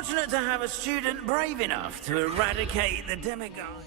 fortunate to have a student brave enough to eradicate the demigod.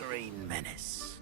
Green menace.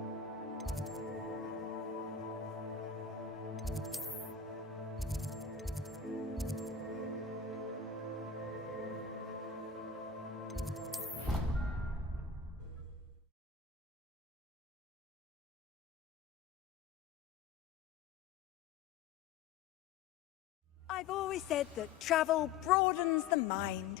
I've always said that travel broadens the mind.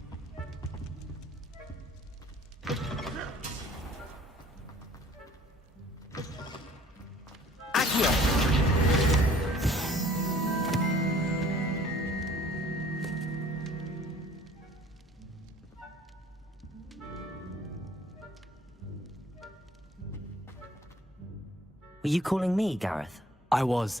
Were you calling me, Gareth? I was.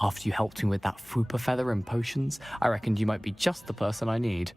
After you helped me with that Fupa feather and potions, I reckoned you might be just the person I need.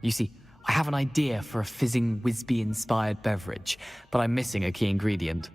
You see, I have an idea for a fizzing Whizbee-inspired beverage, but I'm missing a key ingredient.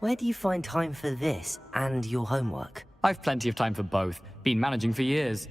Where do you find time for this and your homework? I've plenty of time for both. Been managing for years.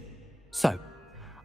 So,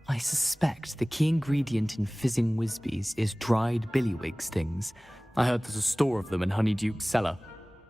I suspect the key ingredient in fizzing Whizbees is dried billywig stings. I heard there's a store of them in Honeyduke's cellar.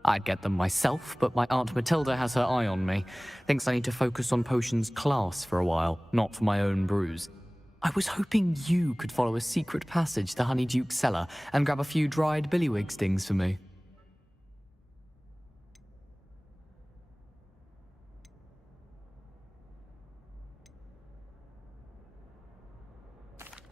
I'd get them myself, but my Aunt Matilda has her eye on me. Thinks I need to focus on potions class for a while, not for my own brews. I was hoping you could follow a secret passage to Honeyduke's cellar and grab a few dried billywig stings for me.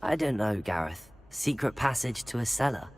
I don't know, Gareth. Secret passage to a cellar.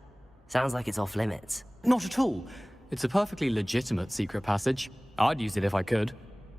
Sounds like it's off limits. Not at all. It's a perfectly legitimate secret passage. I'd use it if I could.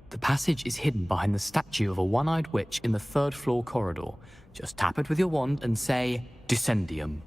The passage is hidden behind the statue of a one-eyed witch in the third-floor corridor. Just tap it with your wand and say, Descendium.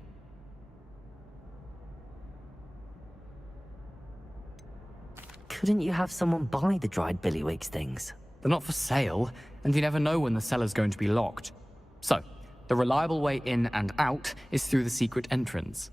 Couldn't you have someone buy the dried billywig stings? They're not for sale, and you never know when the cellar's going to be locked. So, the reliable way in and out is through the secret entrance.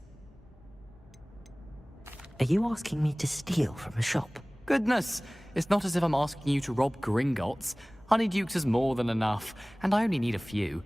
Are you asking me to steal from a shop? Goodness, it's not as if I'm asking you to rob Gringotts. Honeyduke's is more than enough, and I only need a few.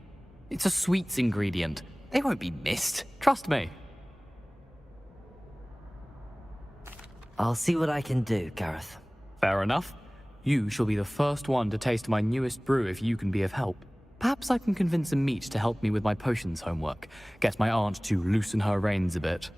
It's a sweets ingredient. They won't be missed, trust me. I'll see what I can do, Gareth. Fair enough. You shall be the first one to taste my newest brew if you can be of help. Perhaps I can convince a meat to help me with my potions homework. Get my aunt to loosen her reins a bit.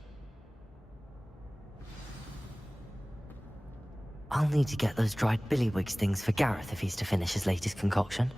I'll need to get those dried billywig stings for Gareth if he's to finish his latest concoction.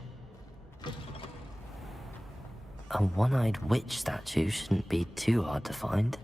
A one-eyed witch statue shouldn't be too hard to find.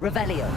Revelio.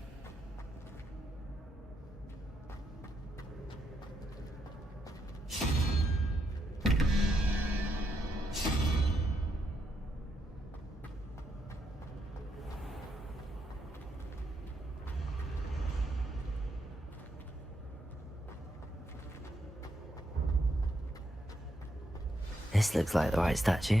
This looks like the right statue.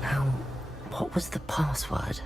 Now, what was the password?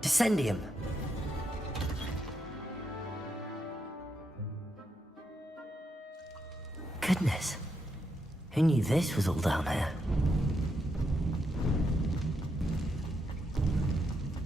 Descendium. Goodness. Who knew this was all down here?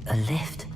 A lift.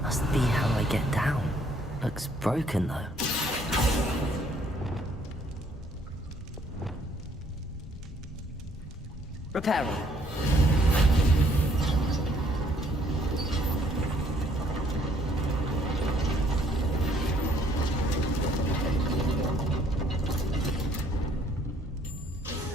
Must be how I get down. Looks broken though. Repairing.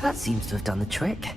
That seems to have done the trick.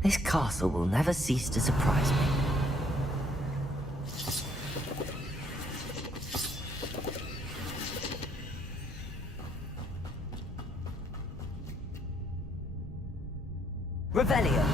This castle will never cease to surprise me. Revelio.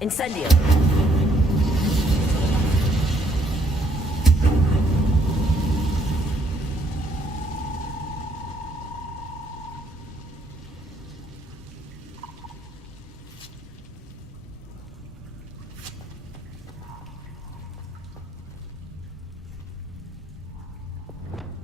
Incendio.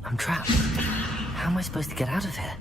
I'm trapped. How am I supposed to get out of here?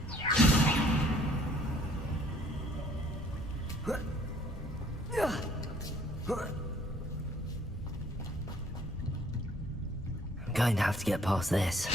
I'm going to have to get past this.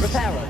Reparo.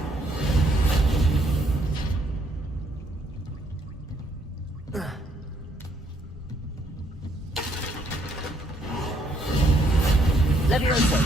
Levioso.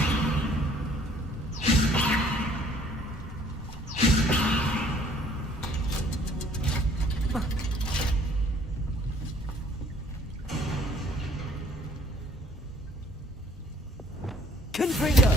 Confringo.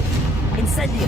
Incendio.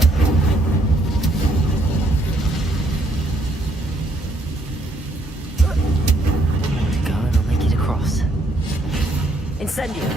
Incendio.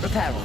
Reparo.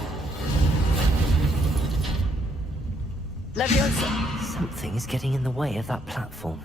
Leviosa. Something is getting in the way of that platform.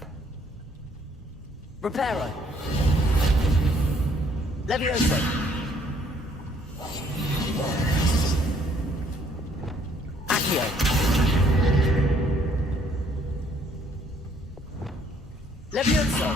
Reparo. Leviosa. Accio. Leviosa.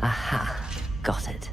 Aha. Got it.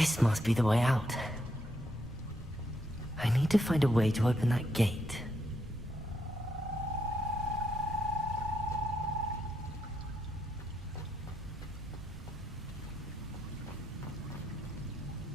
This must be the way out. I need to find a way to open that gate.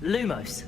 Lumos.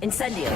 Incendio.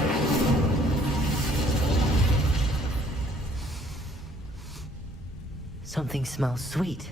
Something smells sweet.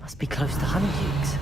Must be close to Honeydukes.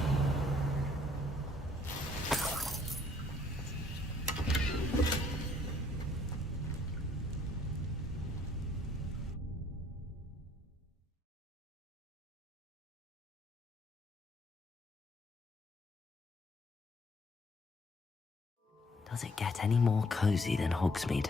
Does it get any more cozy than Hogsmeade?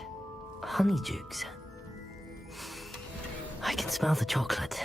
Honeydukes. I can smell the chocolate.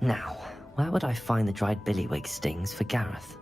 Now, where would I find the dried billywig stings for Gareth?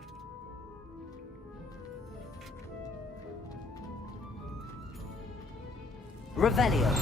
Revelio.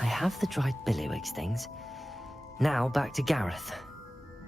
I have the dried billywig stings. Now back to Gareth.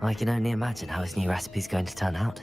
I can only imagine how his new recipe's going to turn out.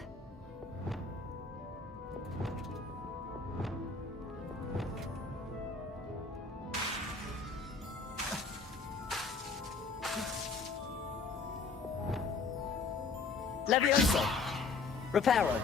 Levioso! Reparo!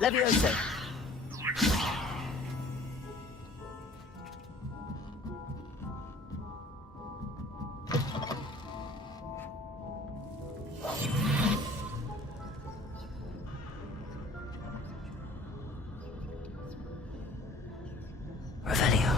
Levioso! Revelio.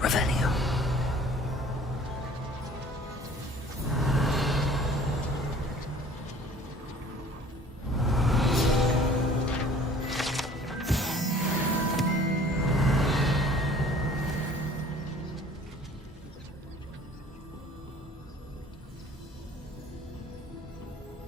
Revelio.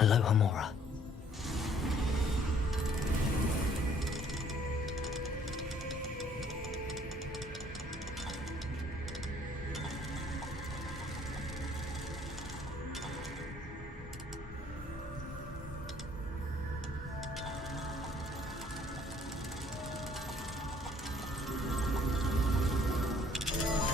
Aloha Mora.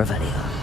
Revelio.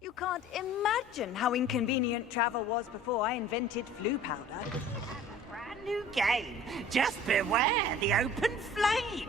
You can't imagine how inconvenient travel was before I invented flu powder. A brand new game. Just beware the open flame.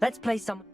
Let's play some...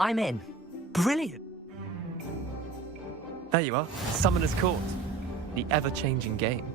I'm in. Brilliant! There you are, Summoner's Court, the ever-changing game.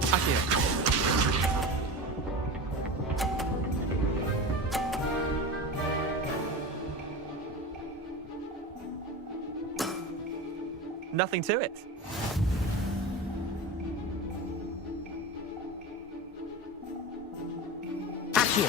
Akio. Nothing to it. Akio.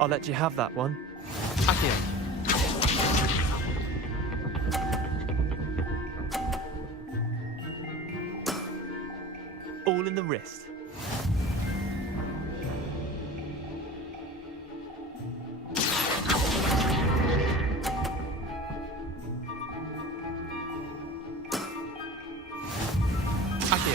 I'll let you have that one. Akio. All in the wrist.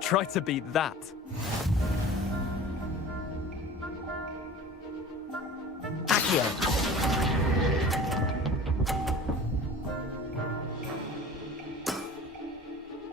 Try to beat that. Akio.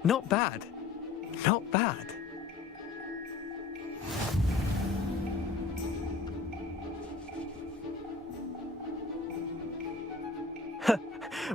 Not bad. Not bad.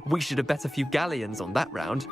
We should have bet a few galleons on that round.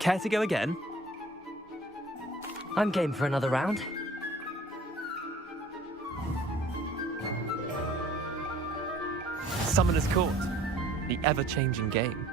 Care to go again? I'm game for another round. Summoner's Court, the ever-changing game.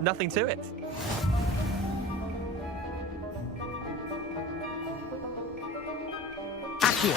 Nothing to it. Akio.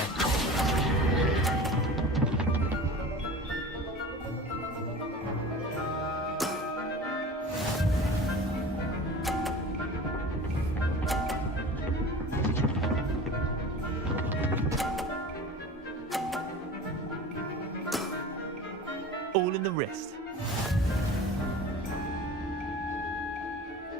All in the wrist.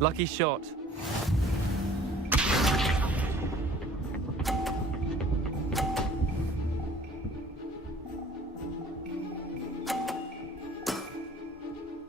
Lucky shot.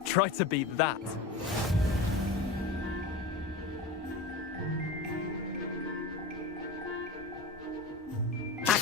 Try to beat that.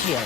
Accio!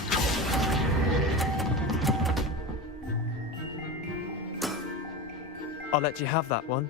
I'll let you have that one.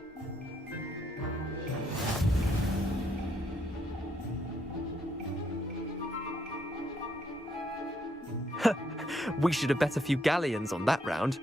We should have bet a few galleons on that round.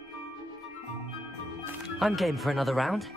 I'm game for another round.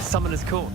Summoner's Court,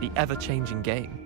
the ever-changing game.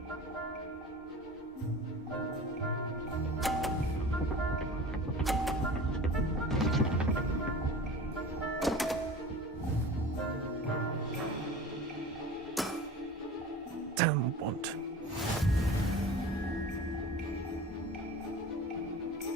Damn want.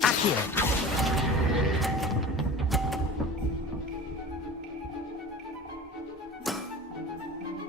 Accio!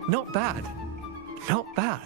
Not bad. Not bad.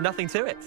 Nothing to it.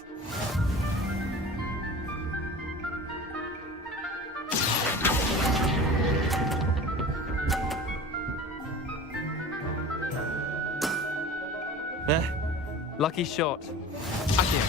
Lucky shot. Accio.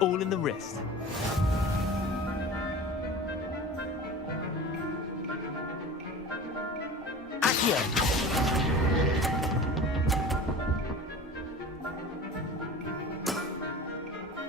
All in the wrist. Accio!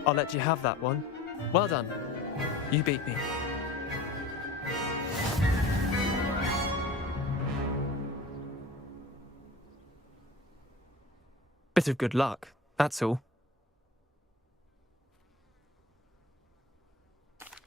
I'll let you have that one. Well done. You beat me. Bit of good luck, that's all.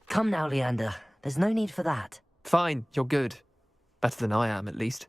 Come now, Leander. There's no need for that. Fine, you're good. Better than I am, at least.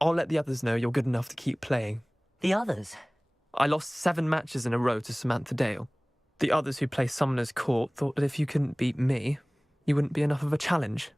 I'll let the others know you're good enough to keep playing. The others? I lost 7 matches in a row to Samantha Dale. The others who play Summoner's Court thought that if you couldn't beat me, you wouldn't be enough of a challenge.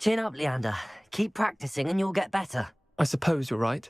Chin up, Leander. Keep practicing and you'll get better. I suppose you're right.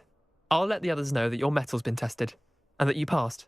I'll let the others know that your metal's been tested, and that you passed.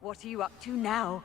What are you up to now?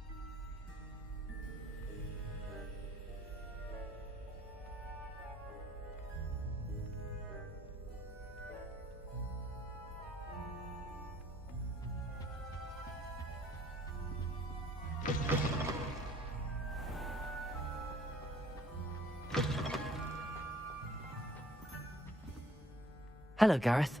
Hello, Gareth.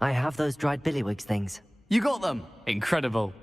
I have those dried billywigs things. You got them! Incredible.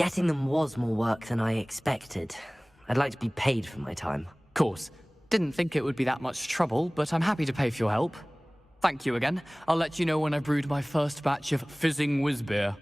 Getting them was more work than I expected. I'd like to be paid for my time. Course. Didn't think it would be that much trouble, but I'm happy to pay for your help. Thank you again. I'll let you know when I've brewed my first batch of fizzing whiz beer.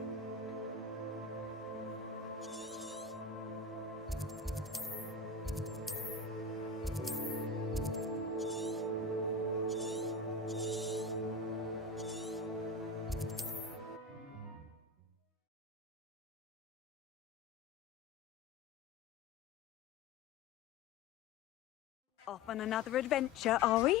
Off on another adventure, are we?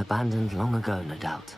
Abandoned long ago, no doubt.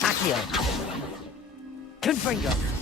Accio! Confringo!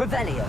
Revelio.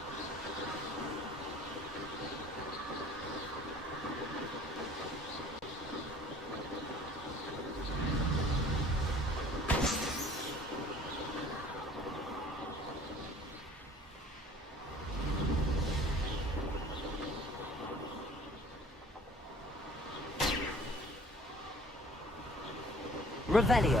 Revelio.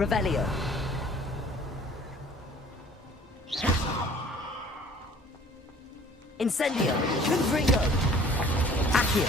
Revelio. Incendio. Confringo. Accio.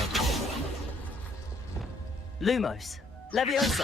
Lumos. Levioso.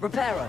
Reparo.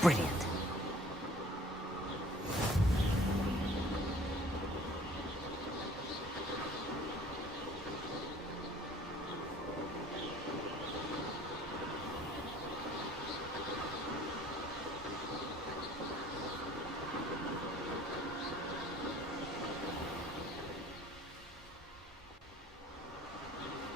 Brilliant.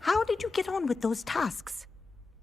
How did you get on with those tasks?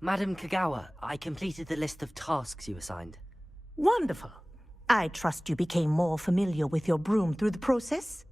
Madam Kagawa, I completed the list of tasks you assigned. Wonderful. I trust you became more familiar with your broom through the process?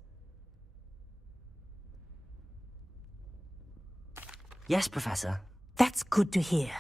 Yes, Professor. That's good to hear.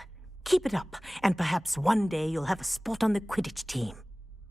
Keep it up, and perhaps one day you'll have a spot on the Quidditch team.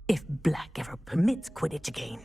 If Black ever permits Quidditch again.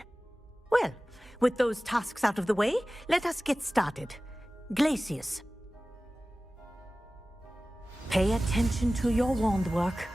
Well, with those tasks out of the way, let us get started. Glacius. Pay attention to your wand work.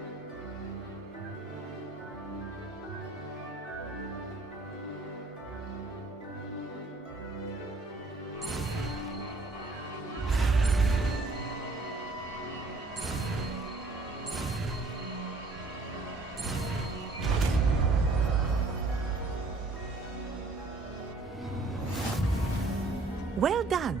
Well done.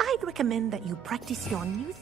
I'd recommend that you practice your new...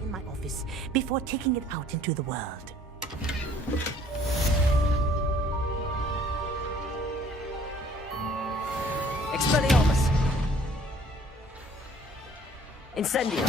in my office before taking it out into the world. Expelliarmus! Incendio!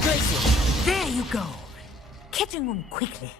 Glacier! There you go. Catching on quickly.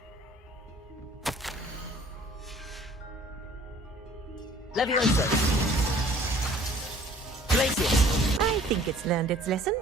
Levioso! Glacier! I think it's learned its lesson,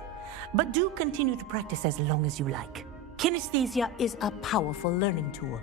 but do continue to practice as long as you like. Kinesthesia is a powerful learning tool.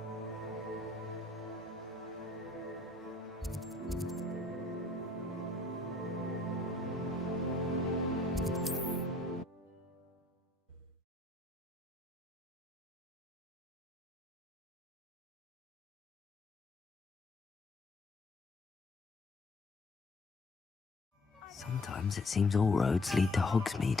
Sometimes it seems all roads lead to Hogsmeade.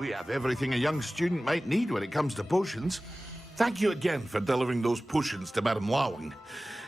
We have everything a young student might need when it comes to potions. Thank you again for delivering those potions to Madame Lawing.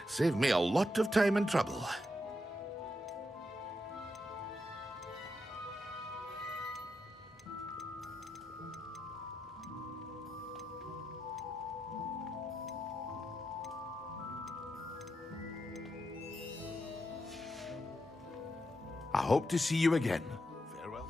Saved me a lot of time and trouble. I hope to see you again. Farewell.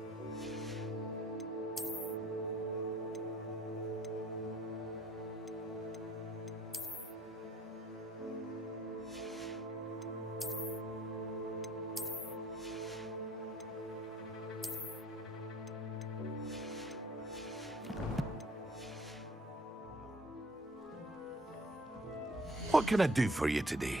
What can I do for you today?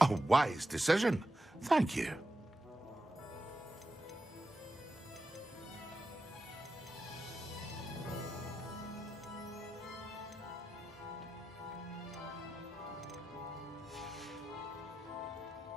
A wise decision. Thank you.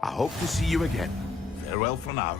I hope to see you again. Farewell for now.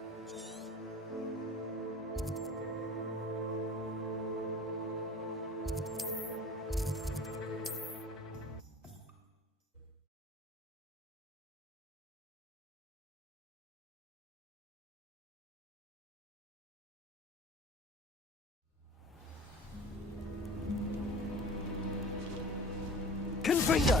Confringo!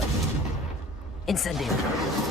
Incendio!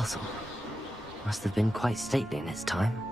castle. Must have been quite stately in its time.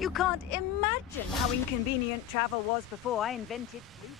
You can't imagine how inconvenient travel was before I invented blue.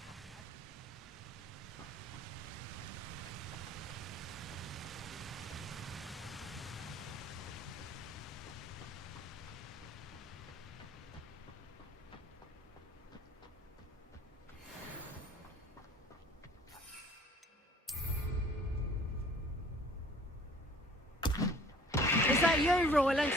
Is that you, Roylance?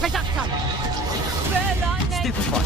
Reducto! Stupefy!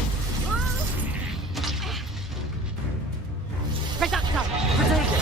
Reducto! Potato!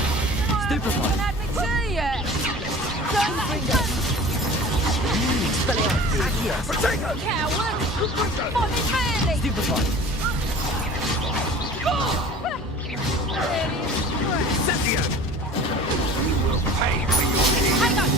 Stupefy! Had me too yet! Accio! Potato! Coward! Fight me fairly! Stupefy! Incendio! You will pay for your deeds. Hang on!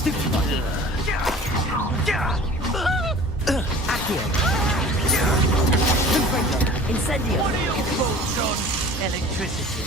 Stupefy! Accio! Incendio! What are your thoughts on electricity?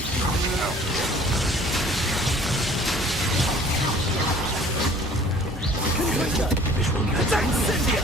This will get incendio!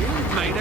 You've made a...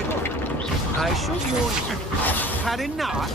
I should warn you. Had enough?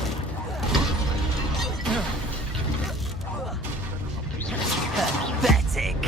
Pathetic!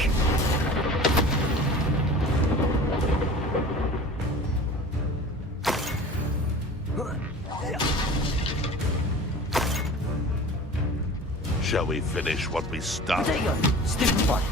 Shall we finish what we started? Potato! Stupefy!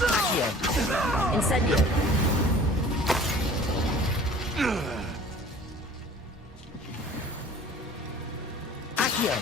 Accio! Incendio! Accio!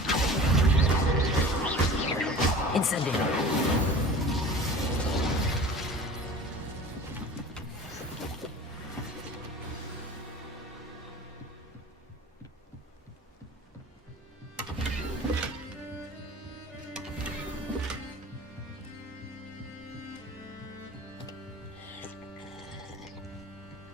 Incendio!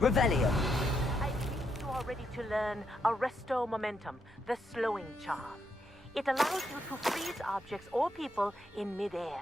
Revelio! I think you are ready to learn Arresto Momentum, the slowing charm. It allows you to freeze objects or people in midair.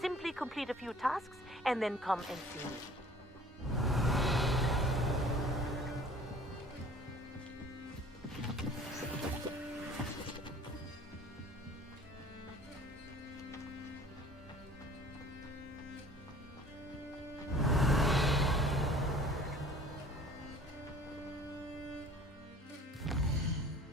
Simply complete a few tasks and then come and see me.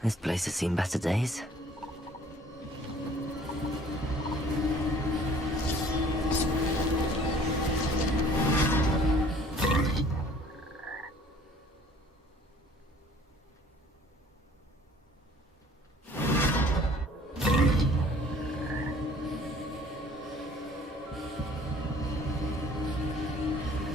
This place has seen better days.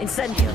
Incendio!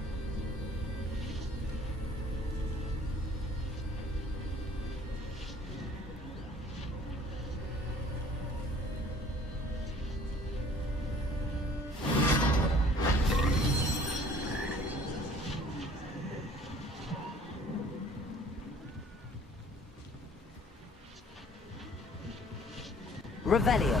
Revelio!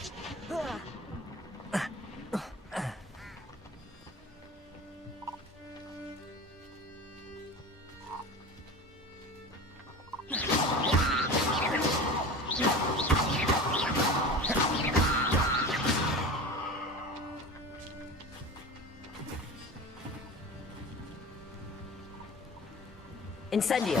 Incendio.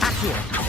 Accio.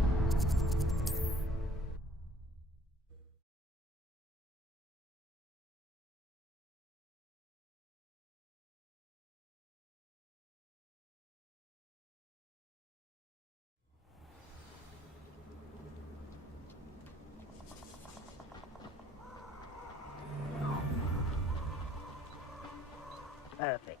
Perfect.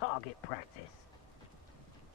Target practice.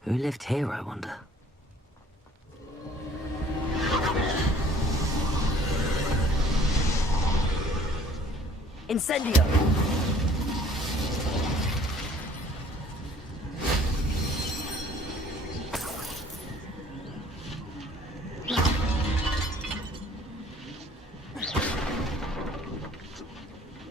Who lived here, I wonder? Incendio!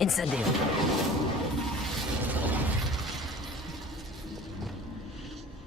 Incendio.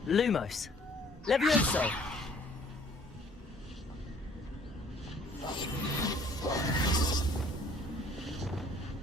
Lumos. Levioso.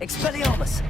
Expelliarmus.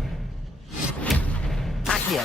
Accio.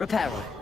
Reparo.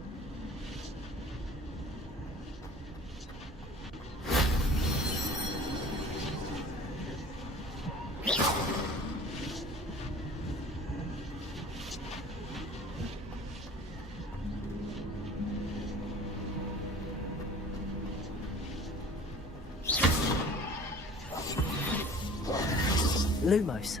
Lumos.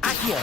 Accio.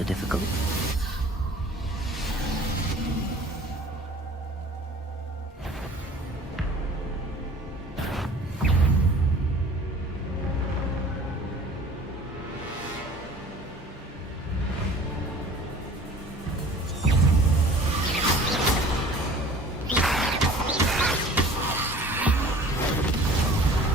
so difficult.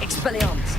Expelliarmus!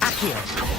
Accio!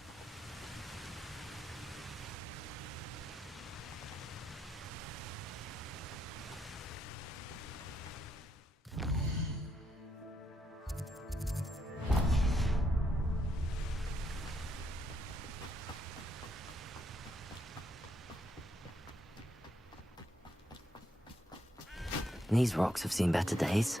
These rocks have seen better days.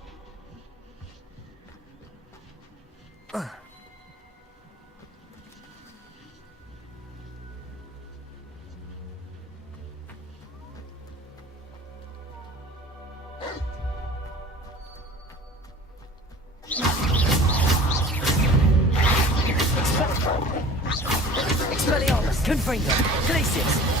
Expelliarmus! Confringo! Glacius!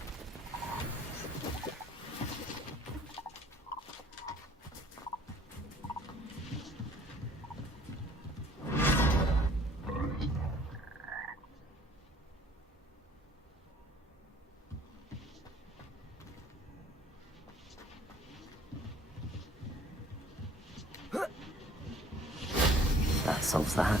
solves that.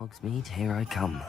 Hogsmeade, here I come.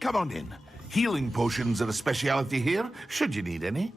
Come on in. Healing potions are a speciality here, should you need any.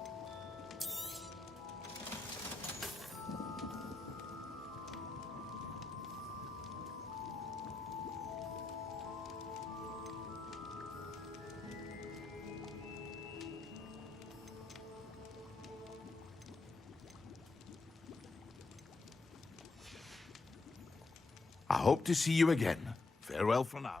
I hope to see you again. Farewell for now.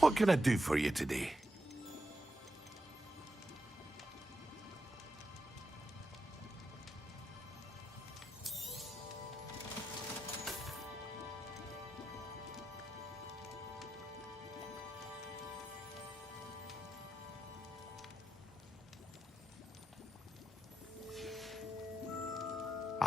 What can I do for you today?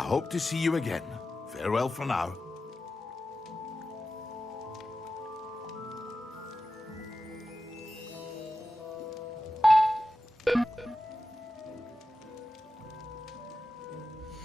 hope to see you again. Farewell for now.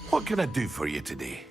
What can I do for you today?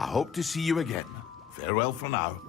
I hope to see you again. Farewell for now.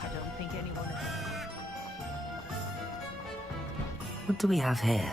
I don't think anyone... What do we have here?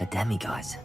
A demiguise.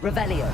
Revelio.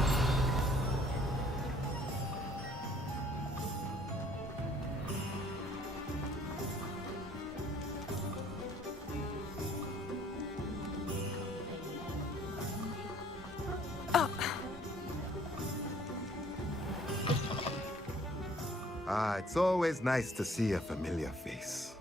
Ah, it's always nice to see a familiar face.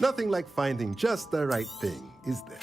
Nothing like finding just the right thing, is there?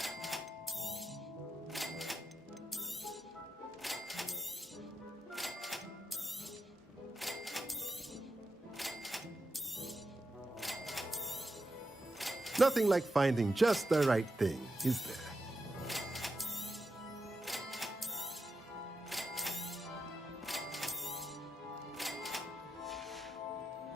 Nothing like finding just the right thing, is there?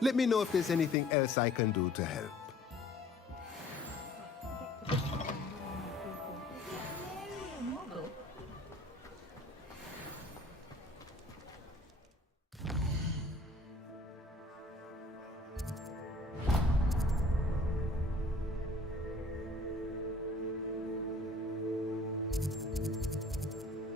Let me know if there's anything else I can do to help.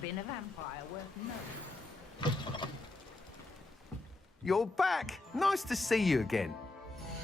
Been a vampire worth knowing. You're back. Nice to see you again.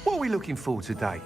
What are we looking for today?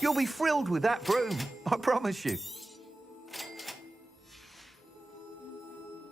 You'll be thrilled with that broom, I promise you.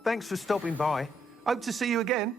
Thanks for stopping by. Hope to see you again.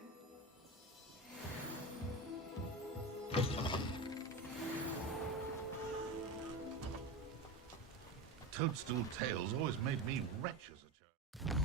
Toadstool Tales always made me wretched as a child.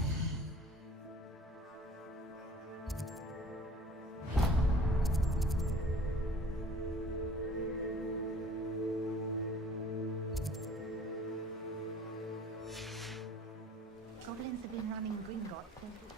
Goblins have been running Gringotts since it's...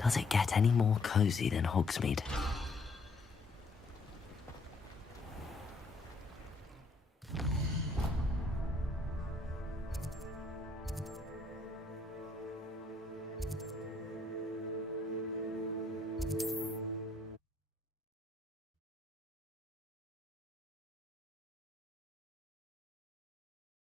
Does it get any more cozy than Hogsmeade?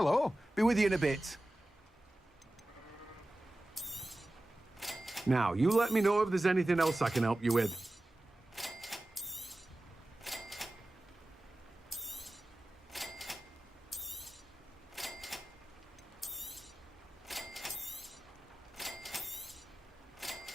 Hello. Be with you in a bit. Now, you let me know if there's anything else I can help you with.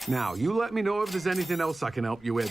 Now, you let me know if there's anything else I can help you with.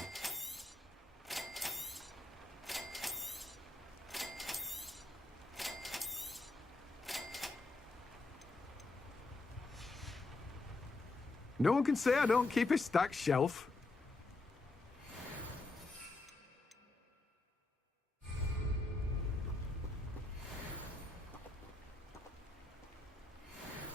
No one can say I don't keep a stacked shelf.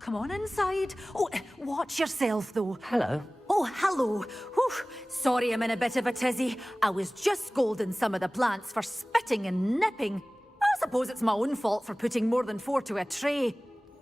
Come on inside. Oh, watch yourself, though. Hello. Oh, hello. Whew. Sorry I'm in a bit of a tizzy. I was just scolding some of the plants for spitting and nipping. I suppose it's my own fault for putting more than 4 to a tray.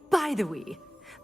By the way,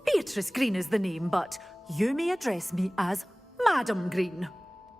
Beatrice Green is the name, but you may address me as Madam Green.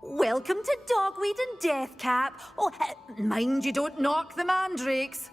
Welcome to Dogweed and Deathcap. Oh, mind you don't knock the mandrakes.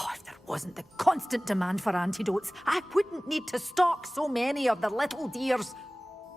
Oh, if there wasn't the constant demand for antidotes, I wouldn't need to stock so many of the little dears.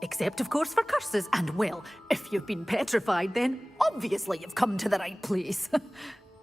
Except, of course, for curses. And, well, if you've been petrified, then obviously you've come to the right place.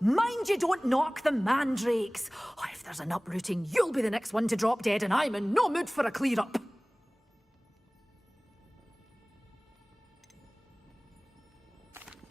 Mind you don't knock the mandrakes. Oh, if there's an uprooting, you'll be the next one to drop dead, and I'm in no mood for a clear-up.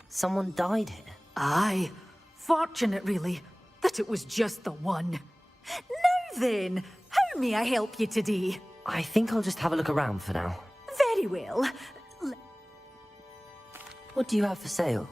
Someone died here. Aye. Fortunate, really, that it was just the one. Now then, how may I help you today? I think I'll just have a look around for now. Very well. What do you have for sale?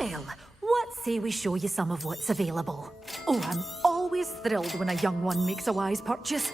Well, what say we show you some of what's available? Oh, I'm always thrilled when a young one makes a wise purchase.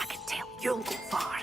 I can tell you'll go far.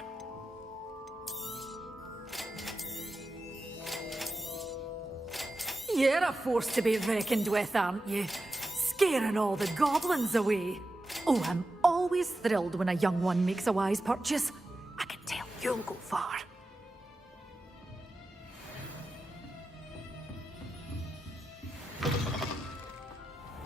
You're a force to be reckoned with, aren't you? Scaring all the goblins away. Oh, I'm always thrilled when a young one makes a wise purchase. I can tell you'll go far.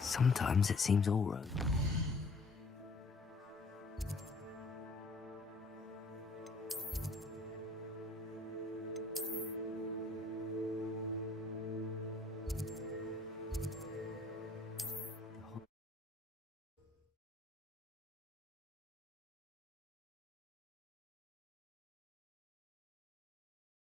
Sometimes it seems all right.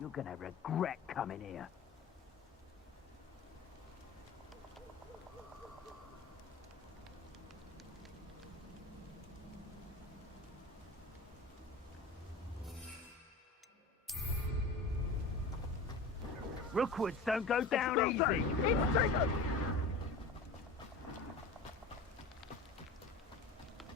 You're gonna regret coming here. Rookwoods don't go down easy.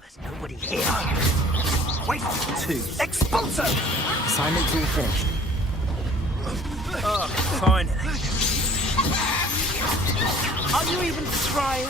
There's nobody here. Wait, two. Expulso! Assignment's all finished. Oh, fine. Are you even trying?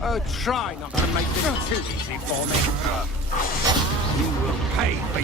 Oh, try not to make this too easy for me. You will pay for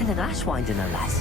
And an ashwinder, no less.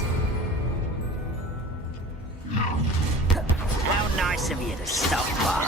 How nice of you to stop by.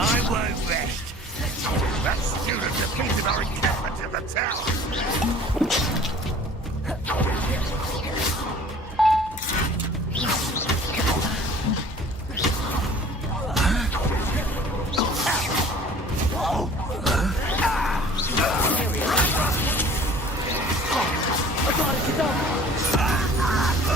I won't rest. That student defeated our encampment in the tower.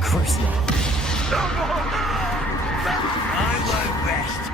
Crucial. I won't rest.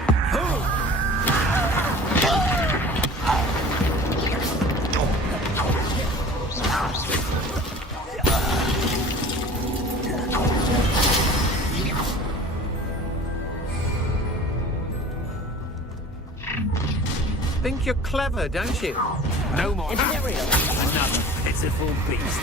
Think you're clever, don't you? No more. Imperial. Another pitiful beast.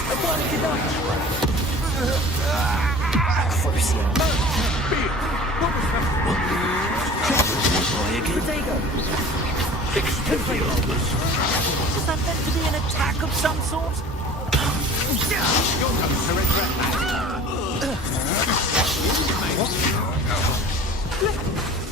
Crucial. Is that meant to be an attack of some sort? You're going to regret that.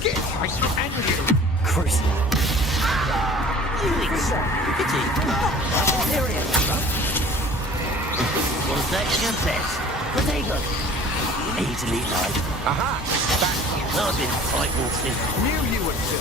Get right and you. Crucial. Was that consent? Protego. Easily lied. Aha! I've been fighting since. Knew you would do.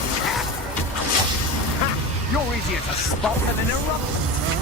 Ha! You're easier to spot than an eruption.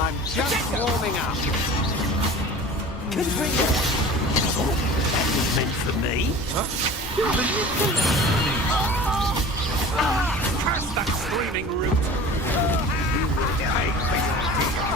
I'm just warming up. That was meant for me. Curse that screaming root. You will pay for your deeds.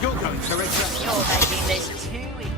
You're going to regret. You're making this too easy.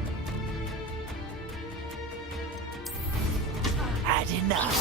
Had enough.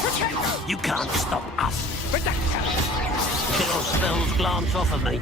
You can't stop us. Your spells glance off of me.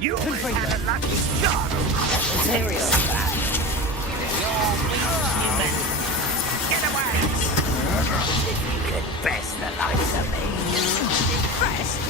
You always had a lucky shot. Material. Get away. If you could best the likes of me. Impressed.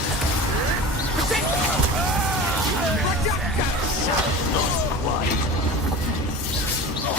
Not quite.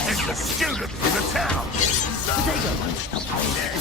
It's the student from the town. Potato won't stop me there.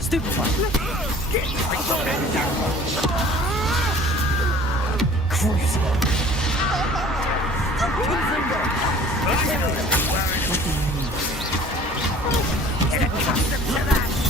Stupefied. Crucial.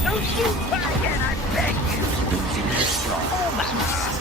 Don't you try again, I beg you! Losing the strong. Almost.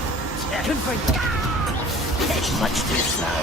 It's much too slow.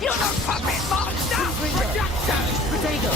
You're not puppet monster! Potato!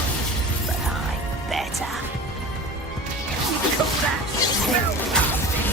But I'm better. You call that smell nasty?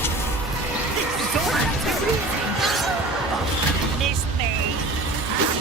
This is all right too easy. Oh, missed me.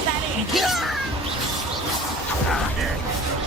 That it.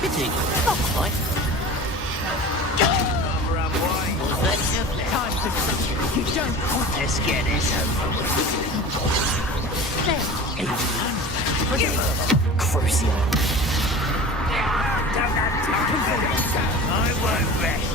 Pity. Not quite. Time to stop. You don't want to get this over with. Crucial. Don't have time for this. I won't rest.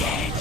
Dead.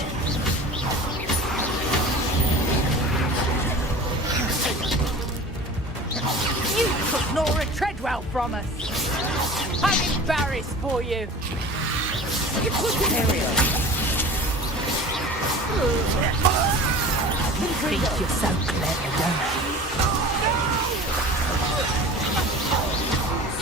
You took Nora Treadwell from us. I'm embarrassed for you. You put it area. You think you're so clever, don't you?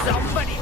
Somebody.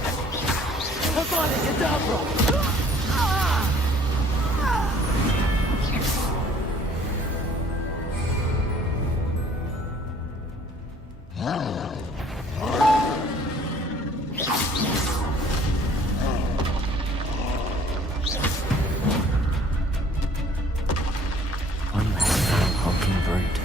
One less hulking brute.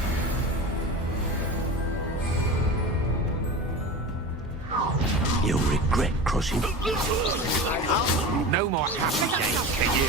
You'll regret crossing. No more happy days for you.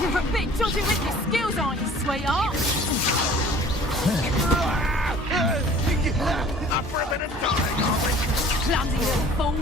You're a bit dodgy with your skills, aren't you, sweetheart? Up for a bit of dying, are we? Clumsy little fool.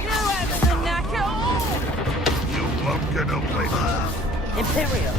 You haven't the knack at all. You won't get away. Imperial.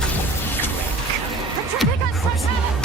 Patricia is Titanic.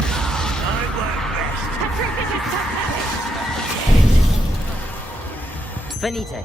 I won't rest. Patricia is Titanic. Finite.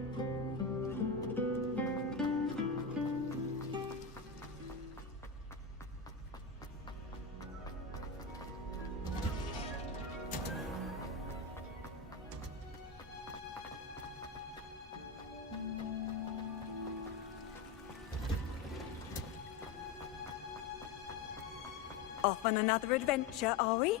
Off on another adventure, are we?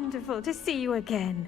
wonderful to see you again.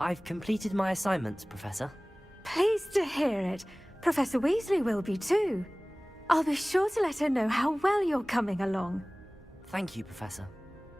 I've completed my assignments, Professor. Pleased to hear it. Professor Weasley will be too. I'll be sure to let her know how well you're coming along. Thank you, Professor.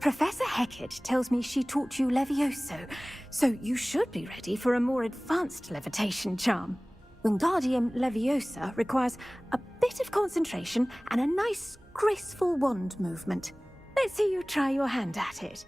Professor Hecat tells me she taught you Levioso, so you should be ready for a more advanced levitation charm. Wingardium Leviosa requires a bit of concentration and a nice, graceful wand movement. Let's see you try your hand at it.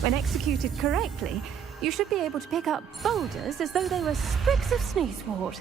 When executed correctly, you should be able to pick up boulders as though they were sprigs of sneezewort.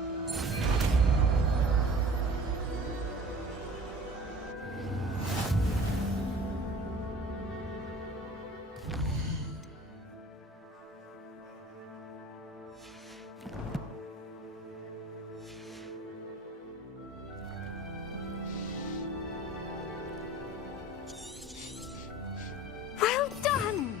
Well done!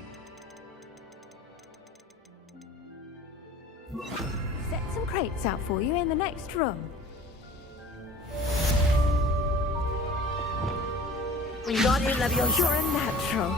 Set some crates out for you in the next room. Wingardium Leviosa. You're a natural.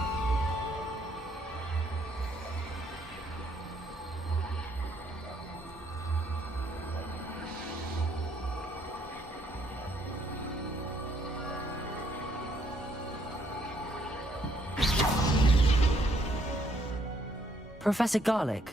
Professor Garlick.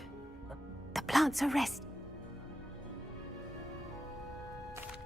The plants are rest.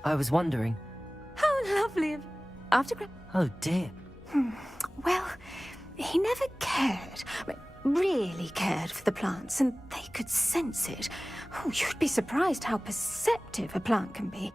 I was wondering. How lovely of... After... Oh dear. Well, he never cared, really cared for the plants, and they could sense it. Oh, you'd be surprised how perceptive a plant can be.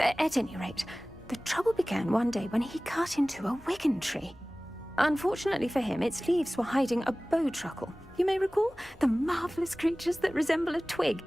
At any rate, the trouble began one day when he cut into a Wigan tree. Unfortunately for him, its leaves were hiding a bowtruckle. You may recall the marvellous creatures that resemble a twig.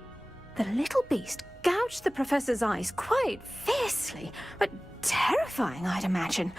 The little beast gouged the professor's eyes quite fiercely, but terrifying, I'd imagine.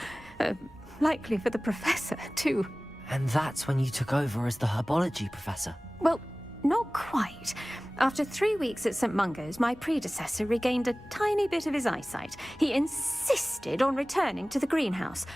Likely for the professor, too. And that's when you took over as the herbology professor? Well, not quite. After 3 weeks at St. Mungo's, my predecessor regained a tiny bit of his eyesight. He insisted on returning to the greenhouse.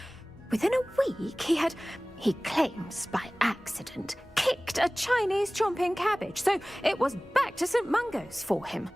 Within a week, he claims by accident, kicked a Chinese chomping cabbage, so it was back to St. Mungo's for him.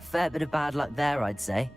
Fair bit of bad luck there, I'd say.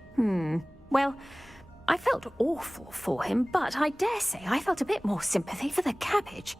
Well, I felt awful for him, but I dare say I felt a bit more sympathy for the cabbage.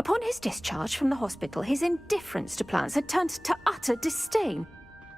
Upon his discharge from the hospital, his indifference to plants had turned to utter disdain.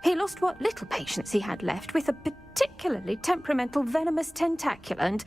He lost what little patience he had left with a particularly temperamental venomous tentacula and,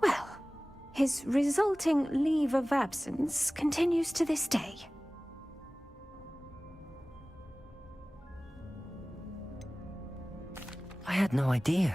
well, his resulting leave of absence continues to this day. I had no idea.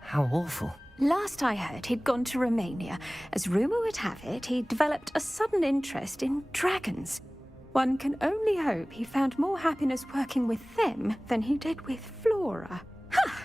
How awful. Last I heard, he'd gone to Romania. As rumour would have it, he'd developed a sudden interest in dragons. One can only hope he found more happiness working with them than he did with Flora. Ha!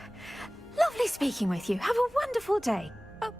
Lovely speaking with you. Have a wonderful day. Oh.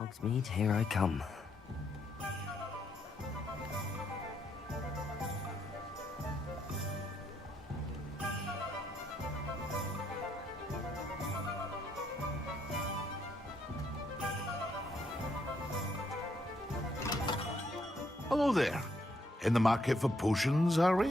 Hogsmeade, here I come. Hello there. In the market for potions, are we?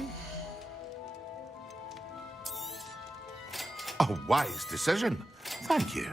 A wise decision. Thank you.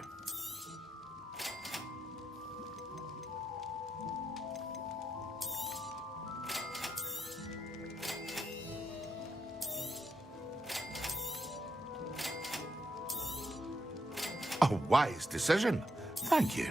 A wise decision. Thank you.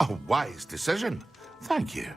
A wise decision. Thank you.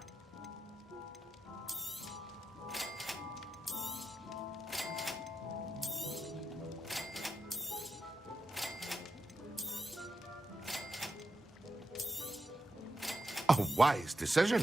A wise decision.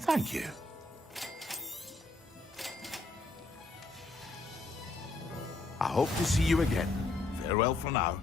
Thank you. I hope to see you again. Farewell for now.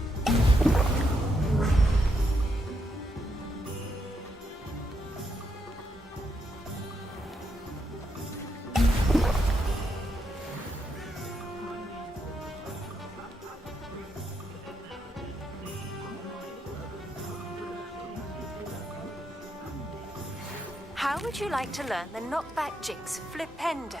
How would you like to learn the knockback jinx flipendo?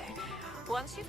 Once you've...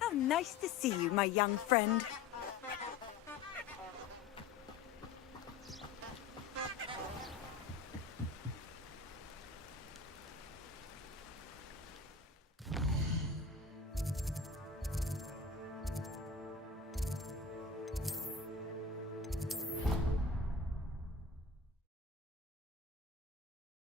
How nice to see you, my young friend.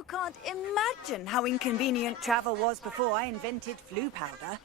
You can't imagine how inconvenient travel was before I invented flu powder.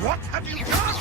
What have you done?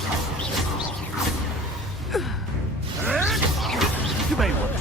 You may want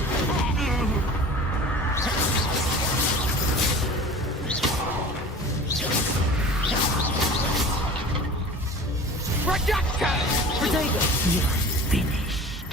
Reductors! Potato! You're finished.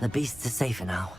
The beasts are safer now.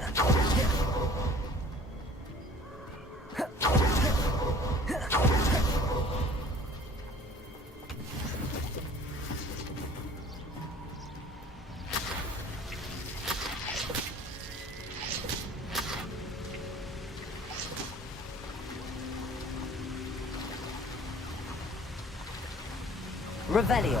Revelio.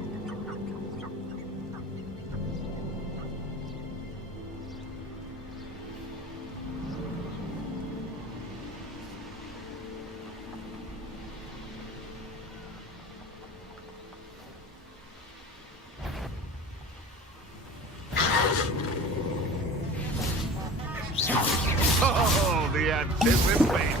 Oh, the anticipation.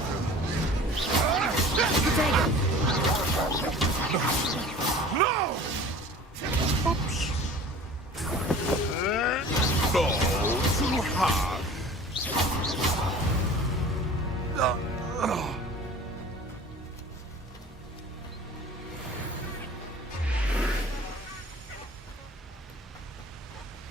No! Oops. No, too hard.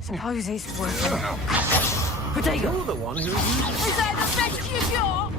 Suppose it's worth it. Potato! You're the one who... Is that the best you got?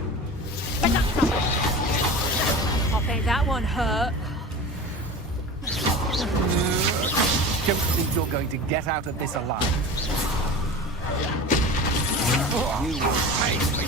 Reductor! I think that one hurt. Don't think you're going to get out of this alive. You will pay for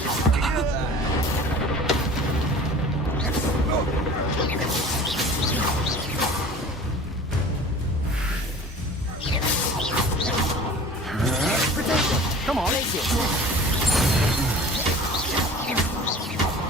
Come on.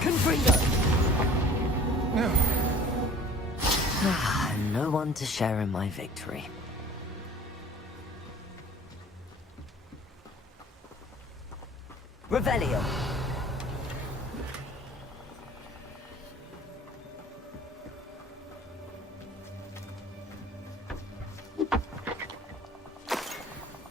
Confringo! No one to share in my victory. Revelio.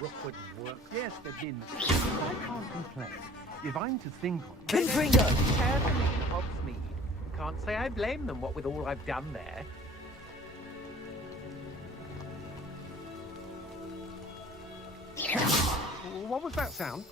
Rookwood work. Yes, they've been. I can't complain. If I'm to think of it. Confringo! Carefully, Hogsmeade. Can't say I blame them, what with all I've done there. What was that sound?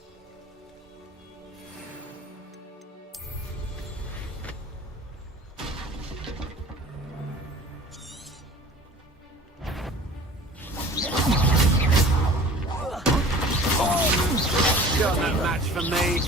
Got no match for me.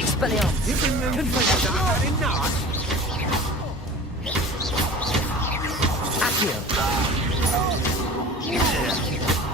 Expelliarmus! You've been moving for that enough. Accio!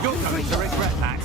You're going to regret that.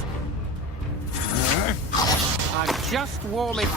I'm just warming.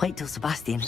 Wait till Sebastian.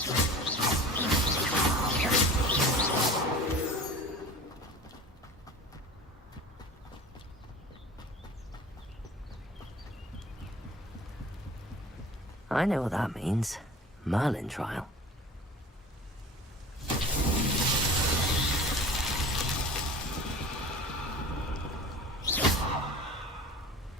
I know what that means. Merlin trial.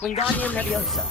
Wingardium Leviosa.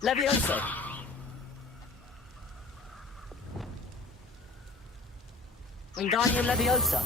Leviosa! Wingardium Leviosa!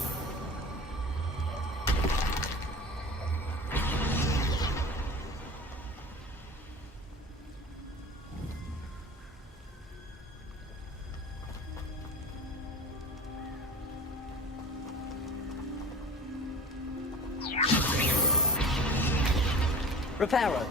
Reparo!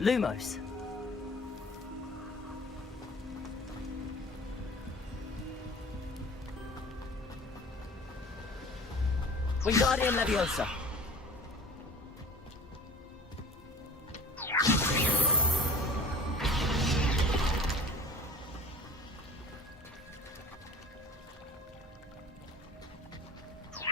Lumos! Wingardium Leviosa!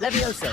Leviosa!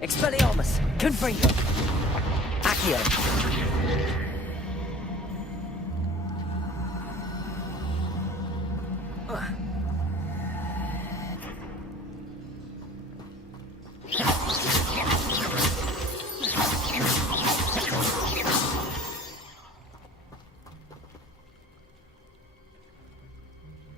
Expelliarmus! Confringo! Accio!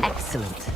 Excellent.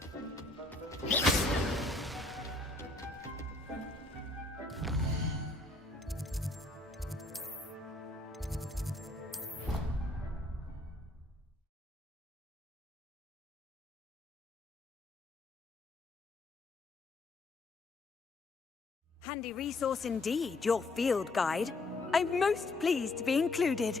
Handy resource indeed, your field guide. I'm most pleased to be included.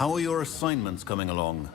How are your assignments coming along?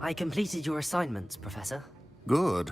I completed your assignments, Professor. Good.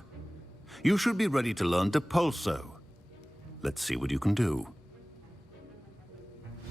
You should be ready to learn Depulso. Let's see what you can do.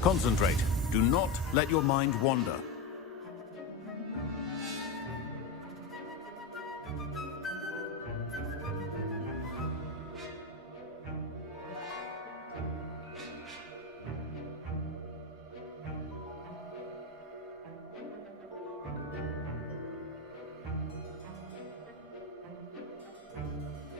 Concentrate. Do not let your mind wander.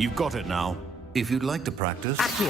You've got it now. If you'd like to practice... Accio!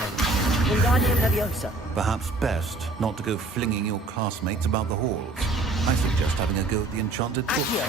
Wingardium Leviosa! Perhaps best not to go flinging your classmates about the halls. I suggest having a go at the enchanted book. Accio!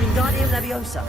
Wingardium Leviosa!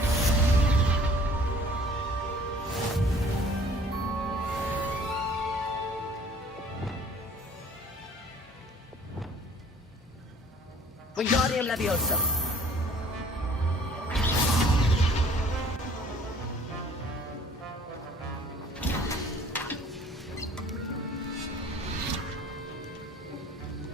Wingardium Leviosa!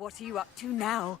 What are you up to now?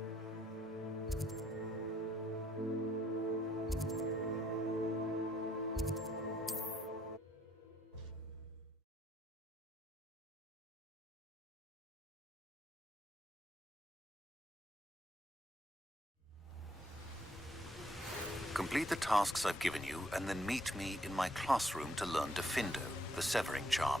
Complete the tasks I've given you, and then meet me in my classroom to learn Defindo, the severing charm.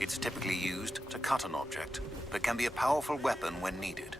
It's typically used to cut an object, but can be a powerful weapon when needed.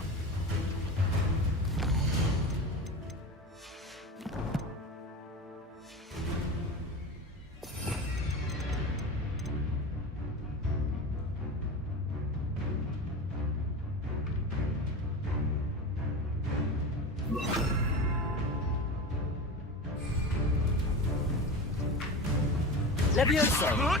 Levioso!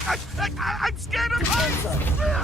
I'm scared of heights!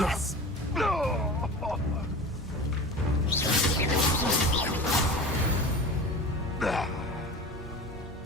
Yes.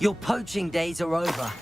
Your poaching days are over.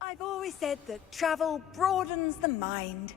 I've always said that travel broadens the mind.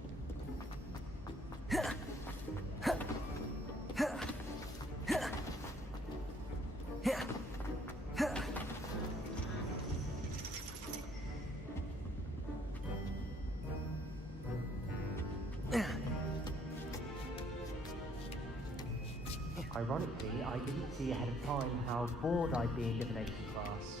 Ironically, I didn't see ahead of time how bored I'd be in divination class.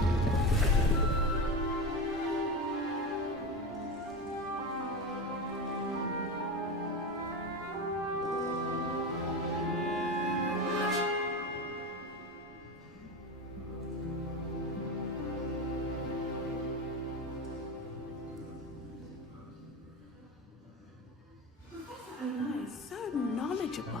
So knowledgeable.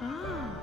Ah.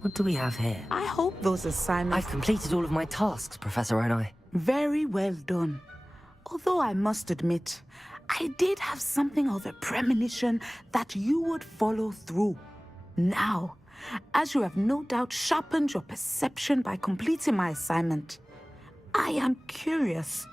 What do we have here? I hope those assignments... I've completed all of my tasks, Professor Onai. Very well done. Although I must admit, I did have something of a premonition that you would follow through. Now, as you have no doubt sharpened your perception by completing my assignment, I am curious,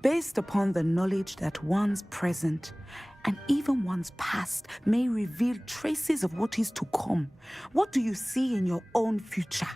based upon the knowledge that one's present and even one's past may reveal traces of what is to come. What do you see in your own future?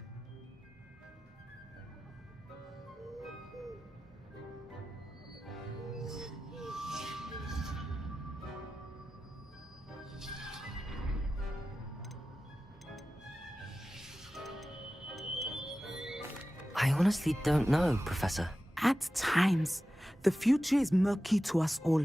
I honestly don't know, Professor. At times, the future is murky to us all.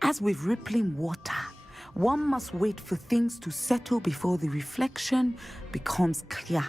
As with rippling water, one must wait for things to settle before the reflection becomes clear.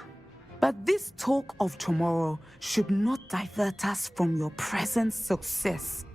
But this talk of tomorrow should not divert us from your present success.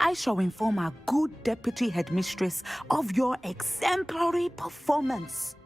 I shall inform our good deputy headmistress of your exemplary performance.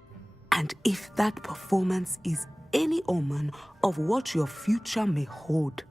And if that performance is any omen of what your future may hold,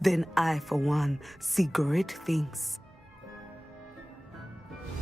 then I, for one, see great things.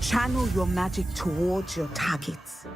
Channel your magic towards your targets.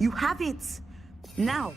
You have it! Now!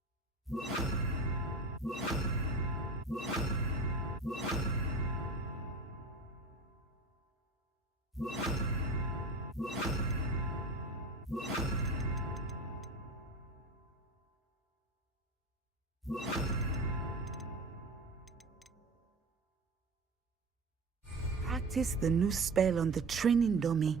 Practice the new spell on the training dummy.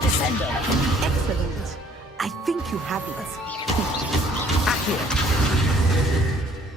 Descender. Excellent. I think you have it. Accio.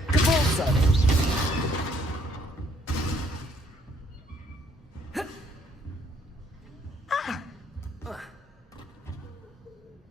Convulso.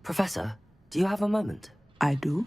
Professor, do you have a moment? I do.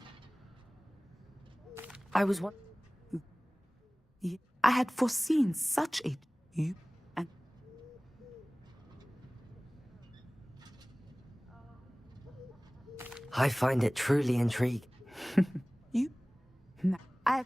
I was I had foreseen such a... and I find it truly intriguing. I...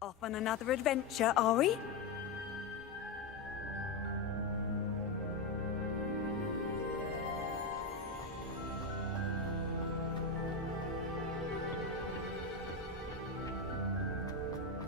Off on another adventure, are we?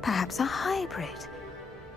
Perhaps a hybrid.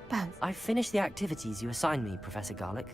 Bounce. I've finished the activities you assigned me, Professor Garlick.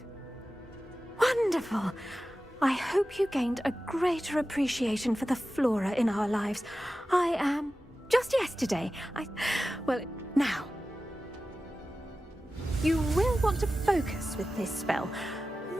Wonderful! I hope you gained a greater appreciation for the flora in our lives. I am... Just yesterday, well, now. You will want to focus with this spell.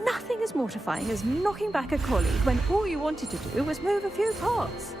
Nothing as mortifying as knocking back a colleague when all you wanted to do was move a few pots.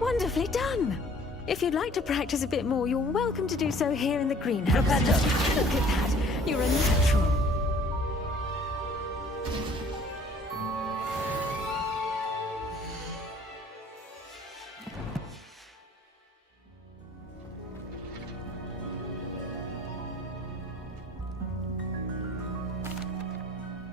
Wonderfully done! If you'd like to practice a bit more, you're welcome to do so here in the greenhouse. Look at that! You're a natural.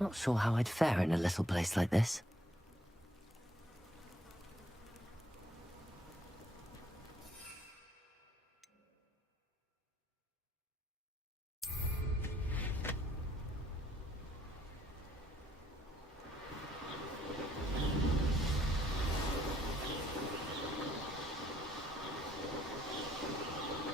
Not sure how I'd fare in a little place like this.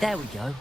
There we go.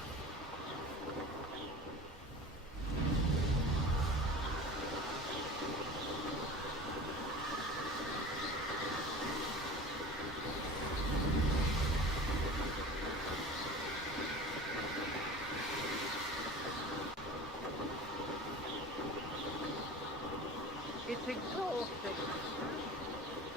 It's exhausting.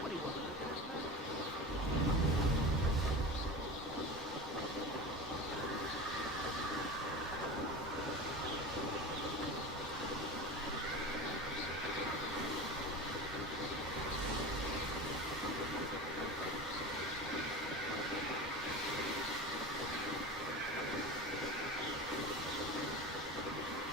What do you want?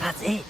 That's it.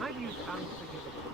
I've used unforgivable.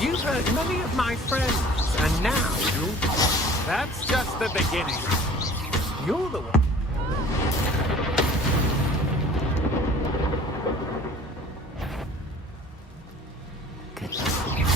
You've hurt many of my friends, and now you... That's just the beginning. You're the one.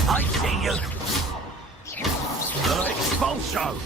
I see you. Expulso.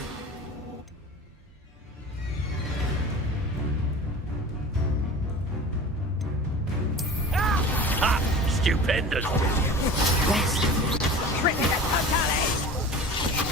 Ah, stupendous. Cricket totally!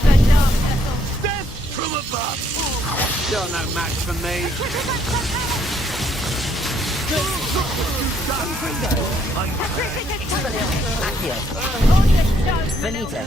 The darkness of Death from above. You're no match for me. Benito.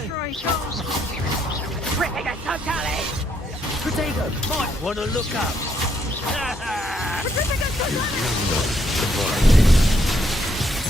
Cricket totally! Protego, might want to look up.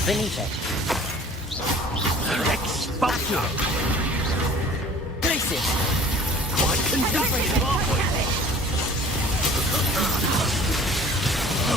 Benito. Expulso. Glacius. Quite contemporary, aren't we?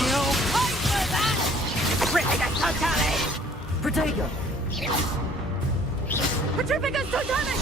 You'll pay for that! Cricket totally! Protego. Petrificus totally!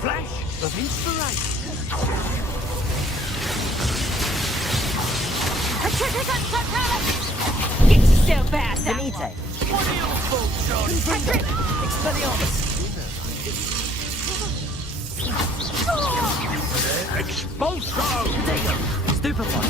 Flash of inspiration. Petrificus totally! Get yourself out now! Benito. What are your faults, John? Expelliarmus. Expulso. Protego. Stupefy.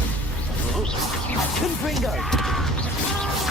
Confringo.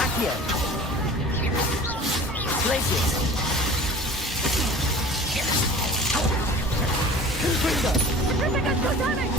Accio. Glacius. Confringo. Petrificus totally!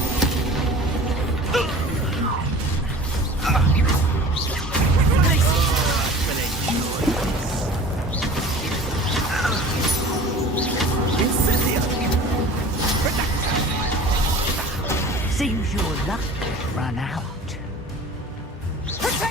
Seems your luck ran out.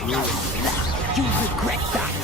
You regret that.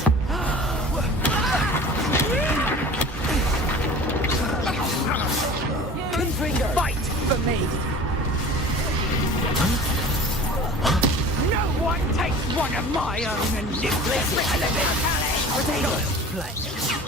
Confringo. Fight for me! No one takes one of my own and lives this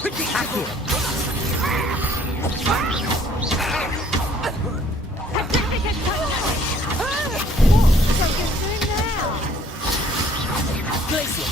Protego. Accio. Petrificus totally! So you're doing now? Glacius.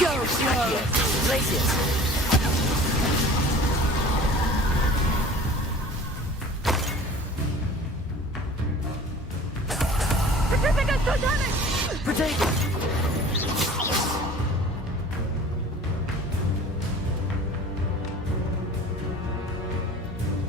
Go slow! Glacius. Petrificus totally! Protego.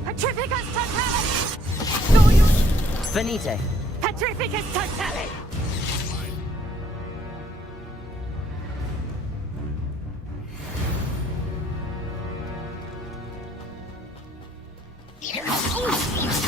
Petrificus totally! So you... Benito. Petrificus totally!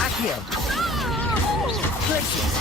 Accio. Glacius.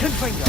Confringo.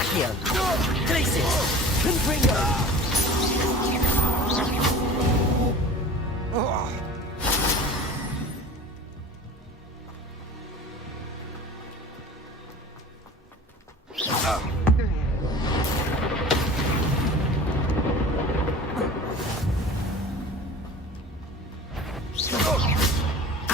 Accio. Glacius. Confringo.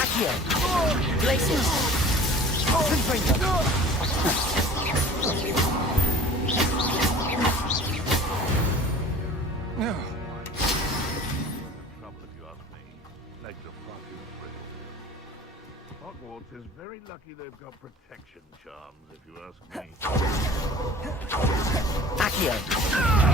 Accio. Glacius. Confringo. Trouble, if you ask me. Legs are far too brittle. Hogwarts is very lucky they've got protection charms, if you ask me. Accio.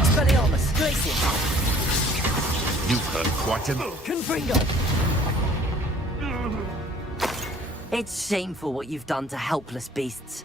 Expelliarmus. Glacius. You've heard quite enough. Confringo. It's shameful what you've done to helpless beasts.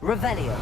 Revelio.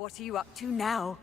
What are you up to now?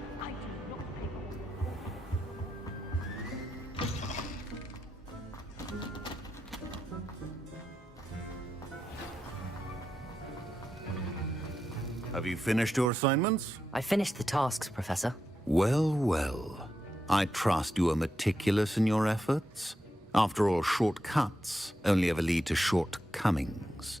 Have you finished your assignments? I finished the tasks, Professor. Well, well. I trust you are meticulous in your efforts. After all, shortcuts only ever lead to shortcomings.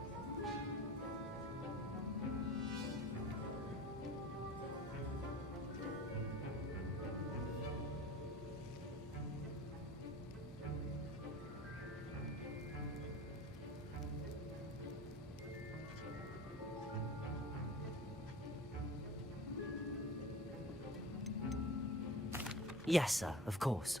Yes, sir, of course.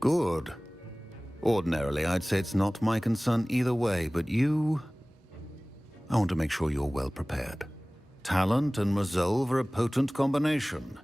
Good. Ordinarily, I'd say it's not my concern either way, but you... I want to make sure you're well prepared. Talent and resolve are a potent combination.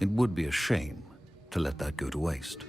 It would be a shame to let that go to waste.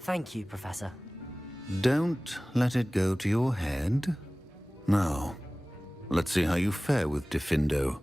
Thank you, Professor. Don't let it go to your head. Now, let's see how you fare with Diffindo.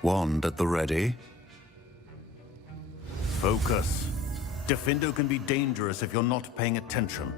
Wand at the ready. Focus. Diffindo can be dangerous if you're not paying attention.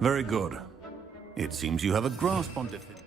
Very good. It seems you have a grasp on Diffindo.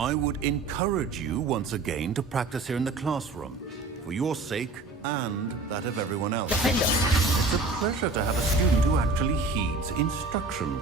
I would encourage you once again to practice here in the classroom, for your sake and that of everyone else. It's a pleasure to have a student who actually heeds instruction.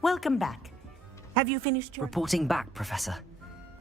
Welcome back. Have you finished your... Reporting back, Professor.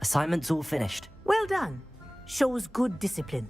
Assignment's all finished. Well done. Shows good discipline.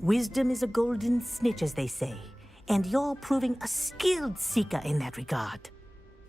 Wisdom is a golden snitch, as they say, and you're proving a skilled seeker in that regard.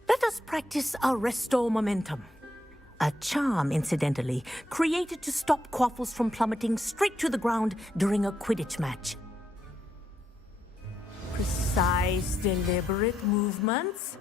Let us practice Arresto Momentum. A charm, incidentally, created to stop quaffles from plummeting straight to the ground during a Quidditch match. Precise, deliberate movements.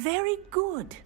Very good.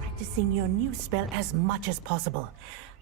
Practicing your new spell as much as possible.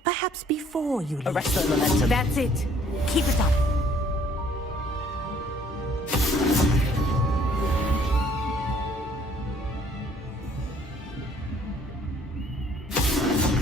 Perhaps before you leave. Arrest the momentum. That's it. Keep it up.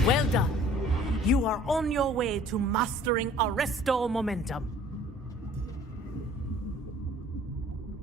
Well done. You are on your way to mastering Arresto Momentum.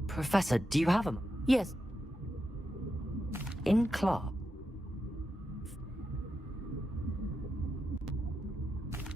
Professor, do you have him? Yes. In class?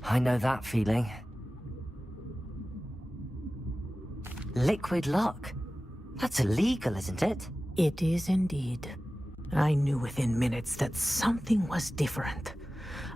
I know that feeling. Liquid luck. That's illegal, isn't it? It is indeed. I knew within minutes that something was different.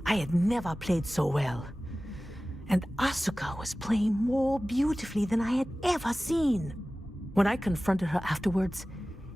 I had never played so well. And Asuka was playing more beautifully than I had ever seen. When I confronted her afterwards,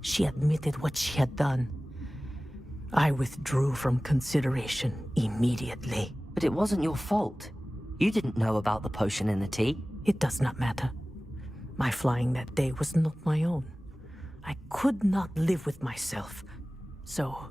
she admitted what she had done. I withdrew from consideration immediately. But it wasn't your fault. You didn't know about the potion in the tea. It does not matter. My flying that day was not my own. I could not live with myself. So,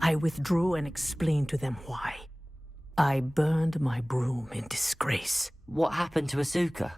I withdrew and explained to them why. I burned my broom in disgrace. What happened to Asuka?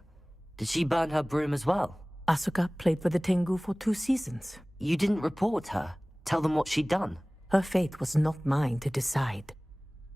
Did she burn her broom as well? Asuka played for the Tengu for 2 seasons. You didn't report her? Tell them what she'd done? Her fate was not mine to decide.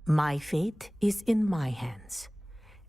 My fate is in my hands,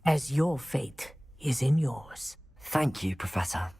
as your fate is in yours. Thank you, Professor.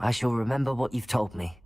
I shall remember what you've told me.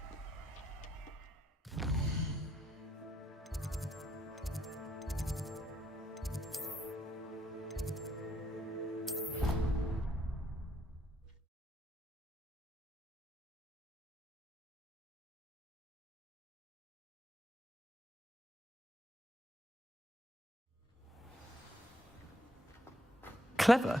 Clever?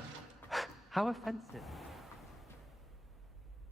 How offensive.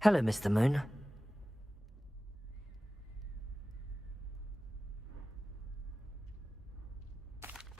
Hello, Mr. Moon.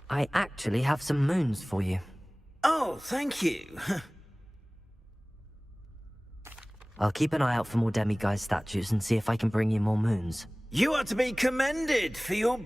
I actually have some moons for you. Oh, thank you. I'll keep an eye out for more demiguise statues and see if I can bring you more moons. You are to be commended for your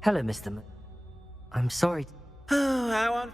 Hello, Mr. I'm sorry. Oh, how on...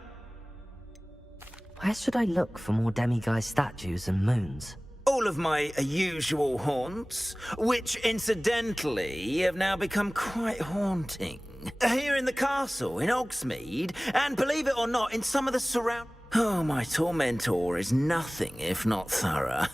Where should I look for more demiguise statues and moons? All of my usual haunts, which incidentally have now become quite haunting. Here in the castle, in Hogsmeade, and believe it or not, in some of the surround... Oh, my tormentor is nothing if not thorough.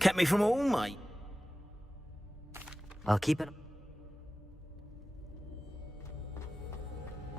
Kept me from all my... I'll keep it...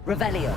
Revelio.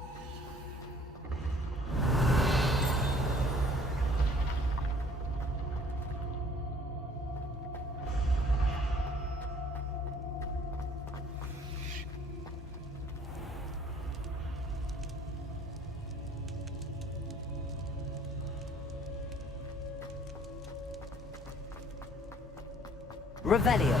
Revelio.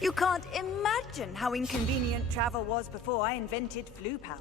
You can't imagine how inconvenient travel was before I invented flu powder.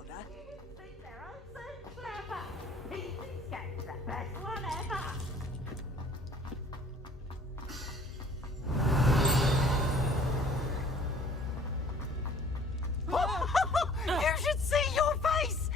You should see your face!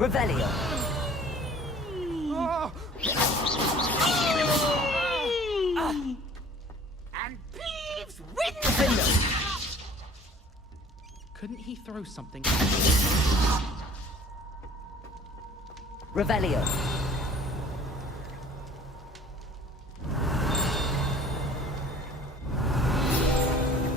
Revelio. And Peeves wins! Couldn't he throw something? Revelio.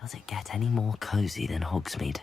Does it get any more cozy than Hogsmeade?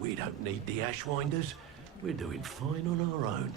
We don't need the Ashwinders. We're doing fine on our own.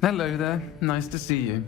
Hello there. Nice to see you.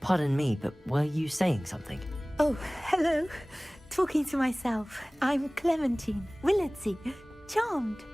Pardon me, but were you saying something? Oh, hello. Talking to myself. I'm Clementine Willardsey. Charmed.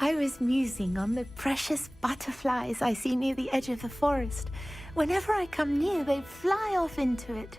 I was musing on the precious butterflies I see near the edge of the forest. Whenever I come near, they fly off into it.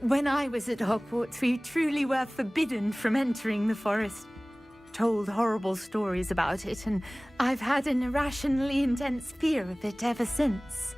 When I was at Hogwarts, we truly were forbidden from entering the forest. Told horrible stories about it, and I've had an irrationally intense fear of it ever since.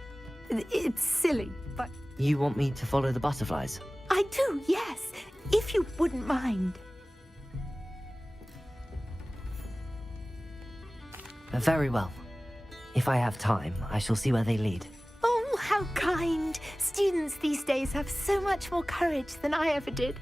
It's silly, but... You want me to follow the butterflies? I do, yes, if you wouldn't mind. Very well. If I have time, I shall see where they lead. Oh, how kind. Students these days have so much more courage than I ever did.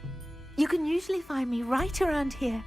You can usually find me right around here.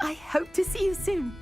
I hope to see you soon.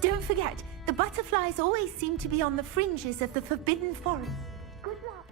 Don't forget, the butterflies always seem to be on the fringes of the Forbidden Forest. Good luck.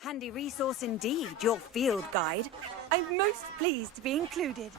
Handy resource indeed, your field guide. I'm most pleased to be included.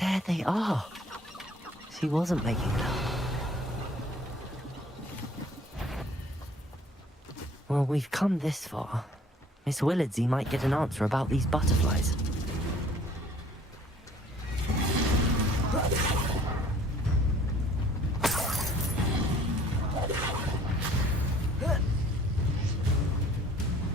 There they are. She wasn't making it up. Well, we've come this far. Miss Willardsey might get an answer about these butterflies.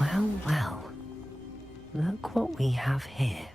Well, well. Look what we have here.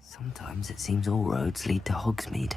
Sometimes it seems all roads lead to Hogsmeade.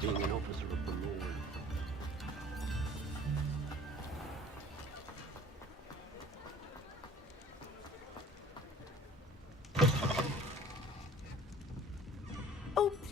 Being an officer of the law.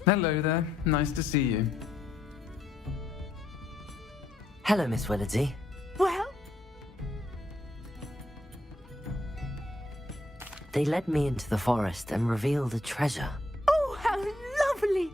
Hello there. Nice to see you. Hello, Miss Willardsey. Well, They led me into the forest and revealed a treasure. oh, how lovely!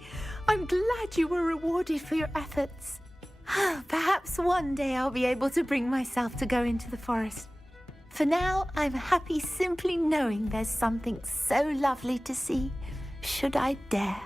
I'm glad you were rewarded for your efforts. Perhaps one day I'll be able to bring myself to go into the forest. For now, I'm happy simply knowing there's something so lovely to see, should I dare.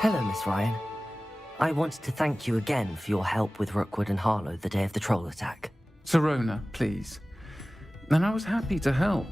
Hello, Miss Ryan. I wanted to thank you again for your help with Rookwood and Harlow the day of the troll attack. Serona, please. And I was happy to help.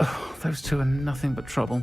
Oh, those two are nothing but trouble.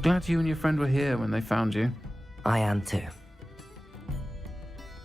Glad you and your friend were here when they found you. I am too.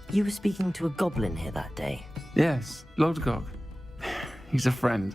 You were speaking to a goblin here that day. Yes, Lodgok. He's a friend.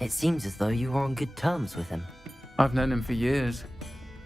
It seems as though you were on good terms with him. I've known him for years.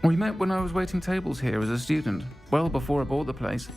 We met when I was waiting tables here as a student, well before I bought the place.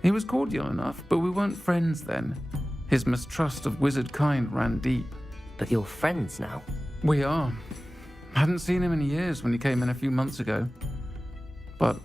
He was cordial enough, but we weren't friends then. His mistrust of wizard kind ran deep. But you're friends now? We are. Hadn't seen him in years when he came in a few months ago. But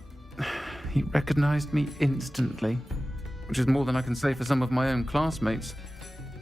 he recognized me instantly, which is more than I can say for some of my own classmates.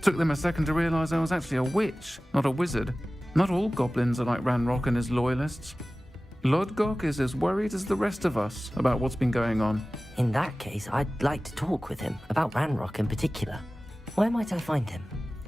Took them a second to realize I was actually a witch, not a wizard. Not all goblins are like Ranrock and his loyalists. Lodgok is as worried as the rest of us about what's been going on. In that case, I'd like to talk with him, about Ranrock in particular. Where might I find him?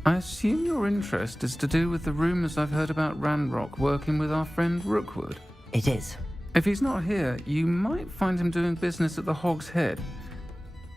I assume your interest is to do with the rumors I've heard about Ranrock working with our friend Rookwood. It is. If he's not here, you might find him doing business at the Hog's Head.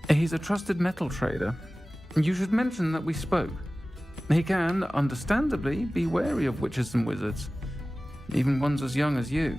He's a trusted metal trader. You should mention that we spoke. He can, understandably, be wary of witches and wizards, even ones as young as you.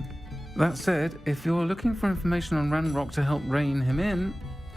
That said, if you're looking for information on Ranrock to help rein him in,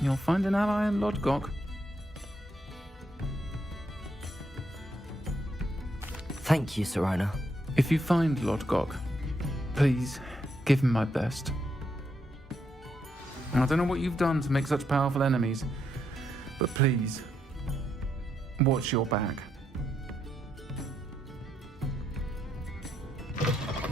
you'll find an ally in Lodgok. Thank you, Serona. If you find Lodgok, please give him my best. I don't know what you've done to make such powerful enemies, but please, watch your back.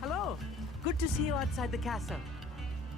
Hello. Good to see you outside the castle.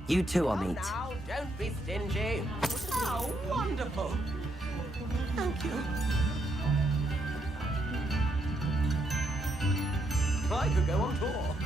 You too, Amit. Now, don't be stingy. Oh, wonderful. Thank you. I could go on tour.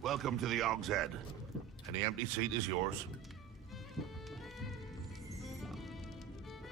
Welcome to the Og's Head. Any empty seat is yours.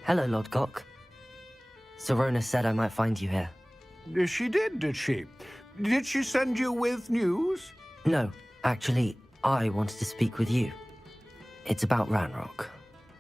Hello, Lodgok. Serona said I might find you here. She did she? Did she send you with news? No, actually, I wanted to speak with you. It's about Ranrock.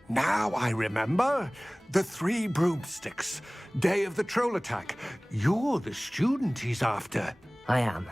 Now I remember. The 3 broomsticks. Day of the troll attack. You're the student he's after. I am.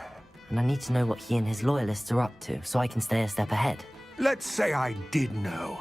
And I need to know what he and his loyalists are up to, so I can stay a step ahead. Let's say I did know.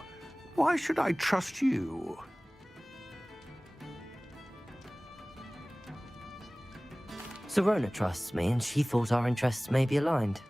Why should I trust you? Serona trusts me, and she thought our interests may be aligned.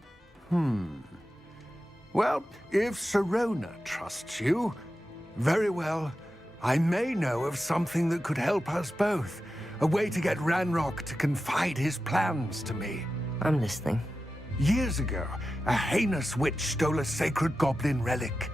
Well, if Serona trusts you, very well. I may know of something that could help us both. A way to get Ranrock to confide his plans to me. I'm listening. Years ago, a heinous witch stole a sacred goblin relic.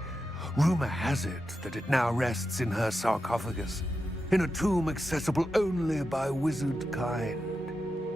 Rumor has it that it now rests in her sarcophagus, in a tomb accessible only by wizard kind.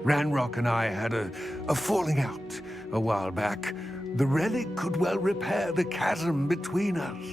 Ranrock and I had a falling out a while back. The relic could well repair the chasm between us.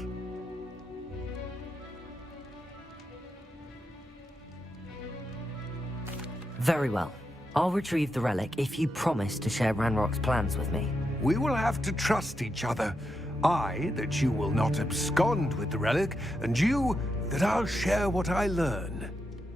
Very well. I'll retrieve the relic if you promise to share Ranrock's plans with me. We will have to trust each other. I, that you will not abscond with the relic, and you, that I'll share what I learn.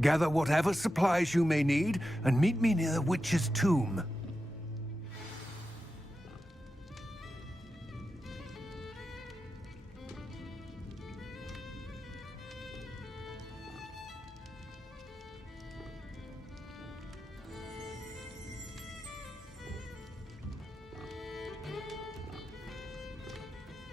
Gather whatever supplies you may need, and meet me near the witch's tomb.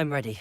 I'm ready.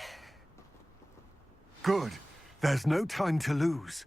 Good. There's no time to lose.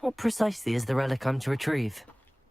What precisely is the relic I'm to retrieve?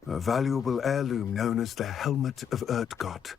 A valuable heirloom known as the Helmet of Urtgott.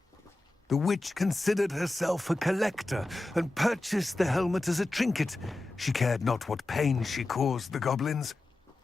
The witch considered herself a collector and purchased the helmet as a trinket. She cared not what pain she caused the goblins.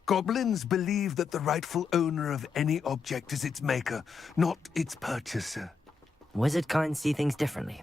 Goblins believe that the rightful owner of any object is its maker, not its purchaser. Wizard kind see things differently.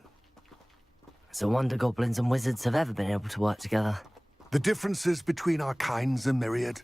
It's a wonder goblins and wizards have ever been able to work together. The differences between our kinds are myriad.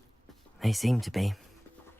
They seem to be.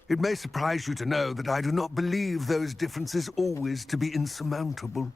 It may surprise you to know that I do not believe those differences always to be insurmountable.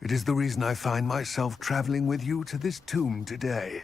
It is the reason I find myself traveling with you to this tomb today.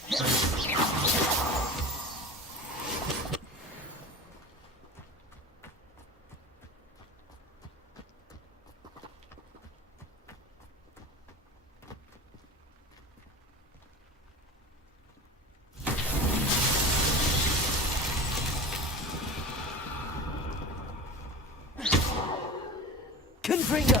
Confringo!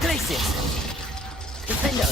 Glacius! Defendo!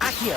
Accio!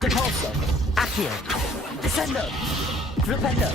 Depulso! Accio! Descendo! Flipendo!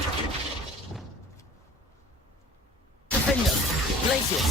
Defendo! Glacius!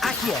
Accio!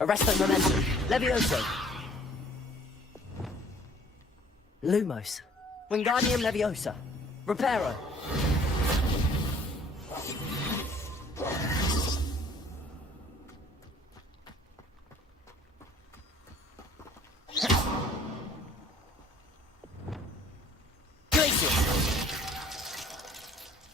Arresto Momentum! Levioso! Lumos! Wingardium Leviosa! Reparo!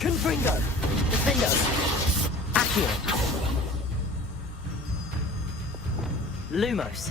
Confringo! Defendo! Accio! Lumos!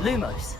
Lumos!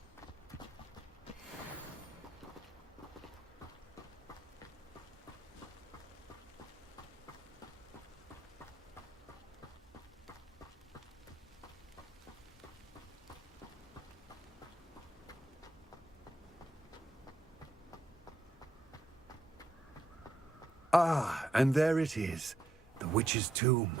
Ah, and there it is. The witch's tomb.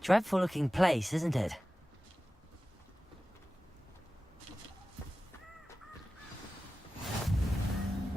Dreadful looking place, isn't it?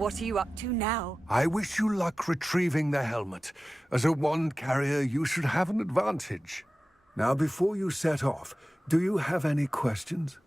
what are you up to now? I wish you luck retrieving the helmet. As a wand carrier, you should have an advantage. Now, before you set off, do you have any questions?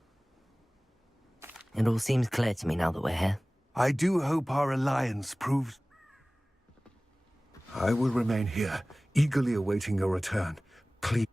It all seems clear to me now that we're here. I do hope our alliance proves... I will remain here, eagerly awaiting your return. Please...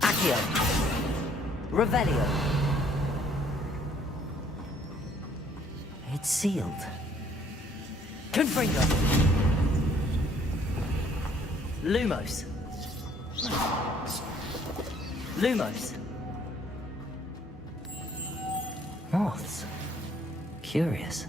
Accio. Revelio. It's sealed. Confringo. Lumos. Lumos. Moths. Curious.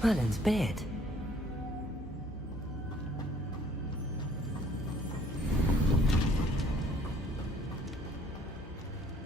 Merlin's beard.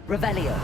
Revelio.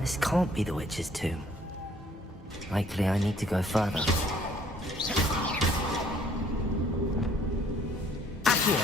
This can't be the witch's tomb. Likely I need to go further. Accio.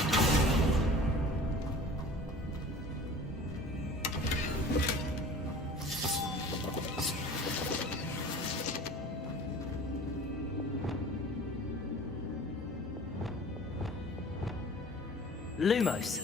Lumos.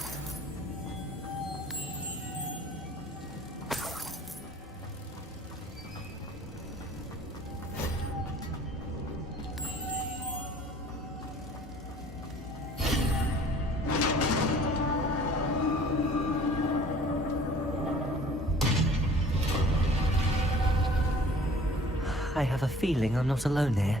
I have a feeling I'm not alone here.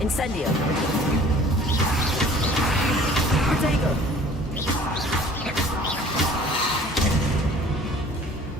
Incendio. Protego.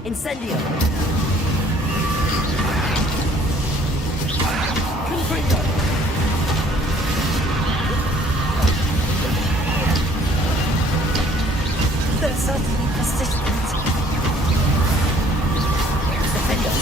Incendio. Confringo. They're certainly persistent. Defendo.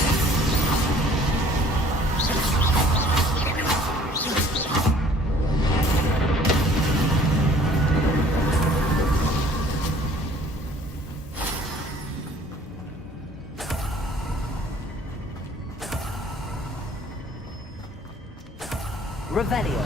Revelio.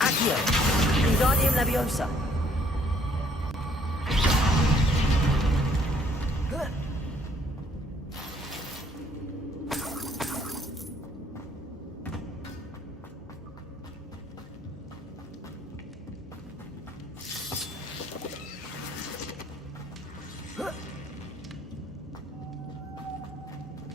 Accio. Wingardium Leviosa.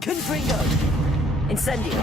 Confringo. Incendio.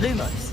Lumos.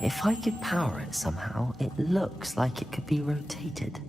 If I could power it somehow, it looks like it could be rotated.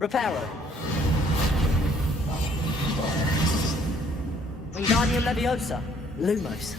Reparo. Wingardium Leviosa. Lumos.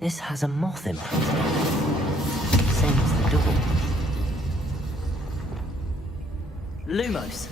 This has a moth imprint. Same as the door. Lumos.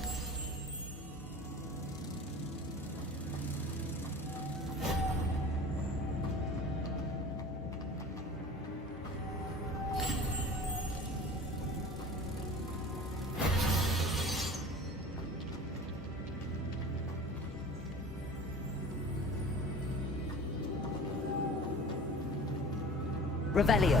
Revelio.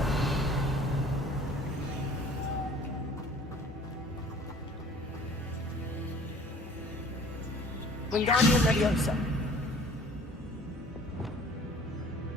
Wingardium Leviosa.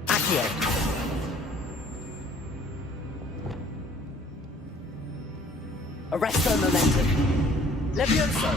Accio. Arresto Momentum. Levioso.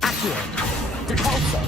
Accio. Depulso.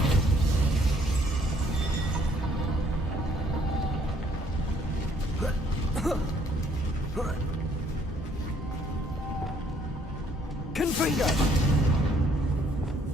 Confringo.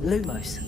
Lumos.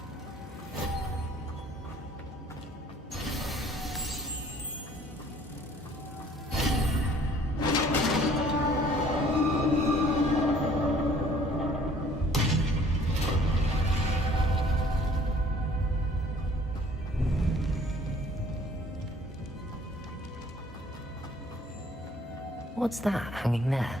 What's that hanging there?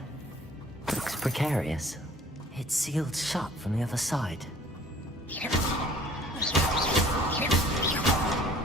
Looks precarious. It's sealed shut from the other side.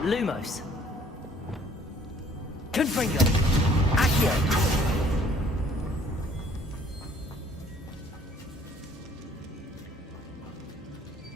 Lumos. Confringo. Accio.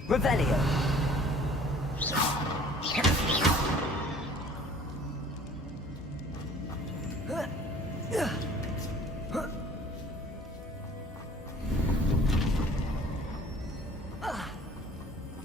Revelio.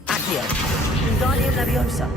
Accio. Wingardium Leviosa.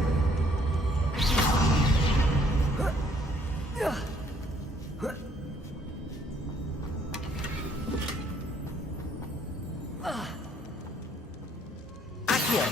Accio.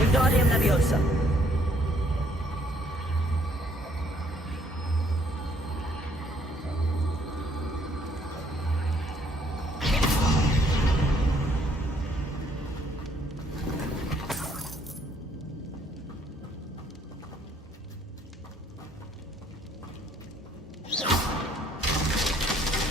Wingardium Leviosa.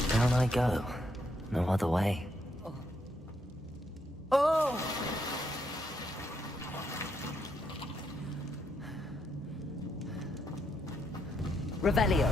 Down I go. No other way. Oh! Revelio.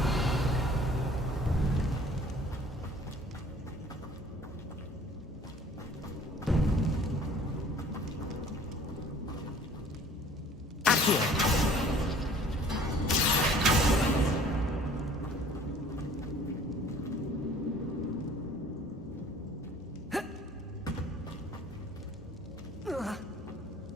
Accio.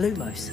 Lumos.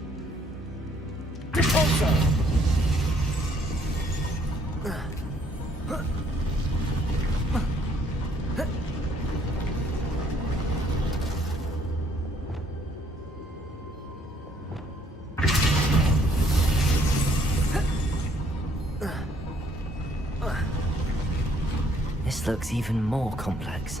This looks even more complex.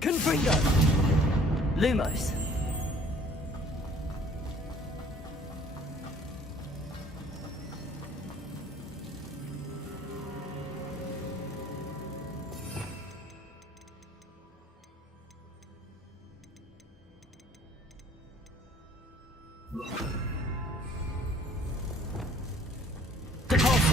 Confringo! Lumos.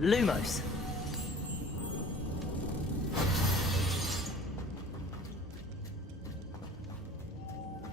Lumos.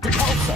Depulso.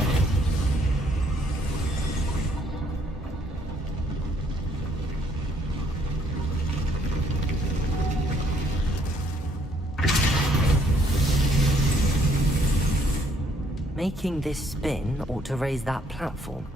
Making this spin ought to raise that platform.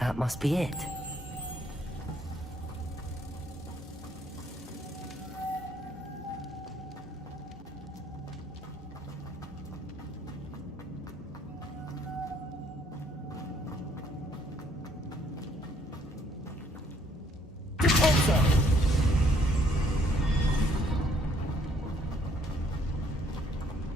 That must be it.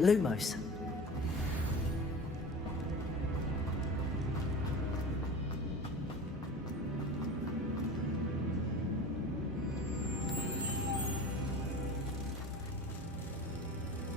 Lumos.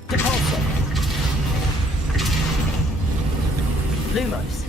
Depulso. Lumos.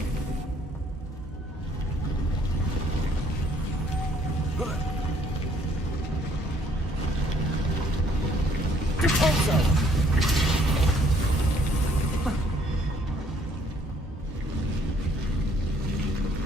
Depulso.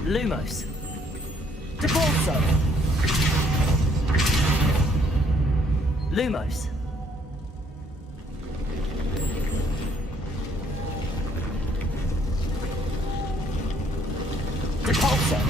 Lumos. Depulso. Lumos. Repulsor.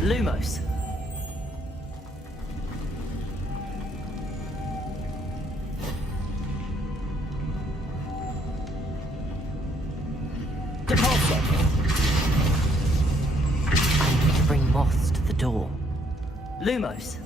Lumos. Repulsor. I need to bring moths to the door. Lumos.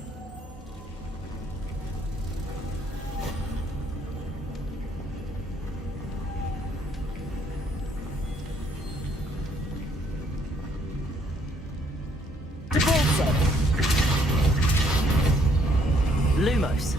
Lumos.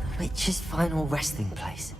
The witch's final resting place.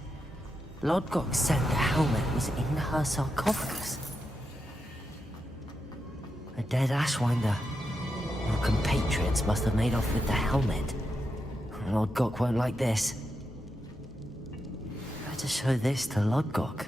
Lodgok said the helmet was in her sarcophagus. A dead Ashwinder. Your compatriots must have made off with the helmet. Lodgok won't like this. Better show this to Lodgok.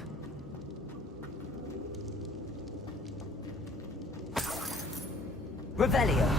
Revelio!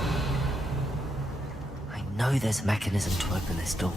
I know there's a mechanism to open this door.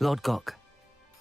Lodgok,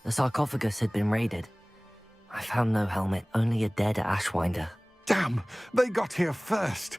the sarcophagus had been raided. I found no helmet, only a dead Ashwinder. Damn! They got here first.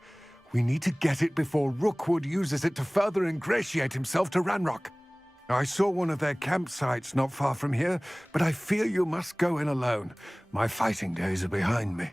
We need to get it before Rookwood uses it to further ingratiate himself to Ranrock. I saw one of their campsites not far from here, but I fear you must go in alone. My fighting days are behind me.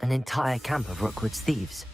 An entire camp of Rookwood's thieves.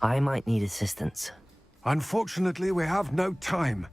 I might need assistance. Unfortunately, we have no time.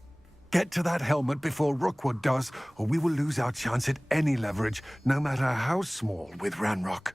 Get to that helmet before Rookwood does, or we will lose our chance at any leverage, no matter how small, with Ranrock.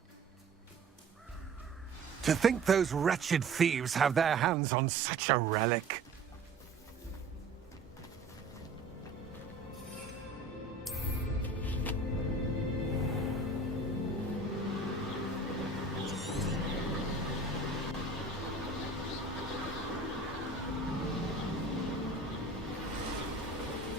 To think those wretched thieves have their hands on such a relic.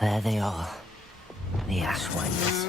There they are, the Ashwinders.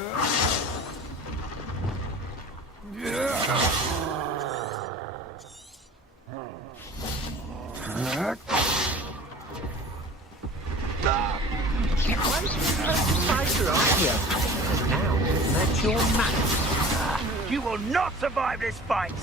Now, that's your match. You will not survive this fight.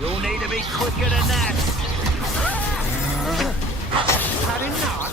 You'll need to be quicker than that. Had enough?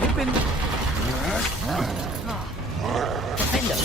You've been... Defendo!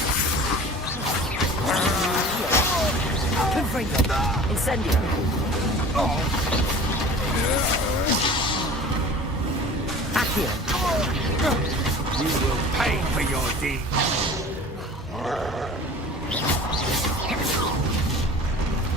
Confringo! Incendio! Accio! You will pay for your deeds.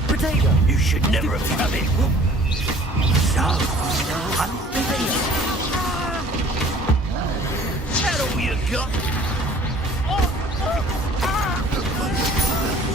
Potato! You should never have come in. So, hunt the video. That all you got?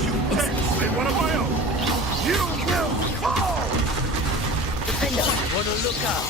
You can't stay one of my own. You will fall. Defendo! Wanna look up?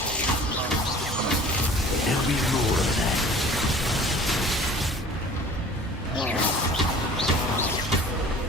There'll be more of that.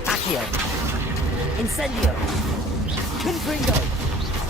Accio! Incendio! Confringo!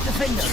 Defendo!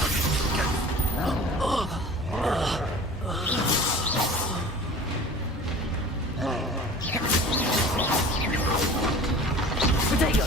Potato!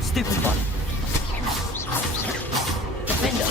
Stupid one! Defendo!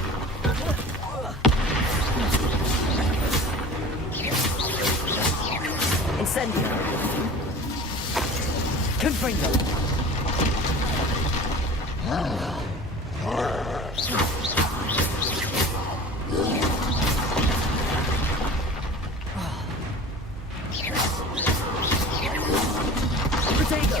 Potato!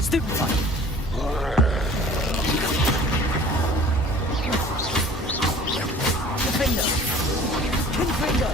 Stupefy! Defender! Confringo!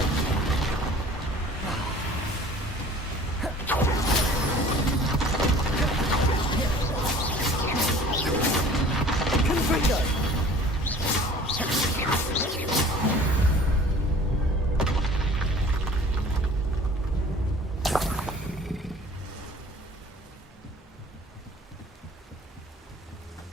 Confringo!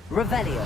Revelio.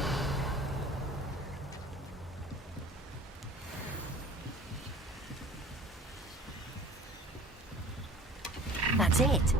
That's it.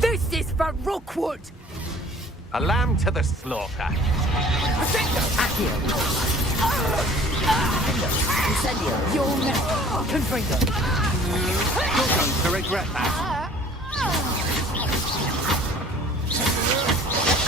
This is for Rookwood! A lamb to the slaughter. Accio. Incendio. You're next. Confringo. You're going to regret that.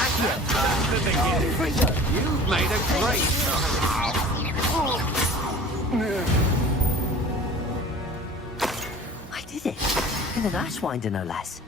Accio. That's the beginning. Confringo. You've made a great I did it. In an Ashwinder, no less.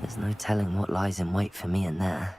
There's no telling what lies in wait for me in there.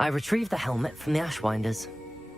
I retrieved the helmet from the Ashwinders.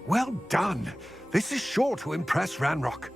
Well done. This is sure to impress Ranrock.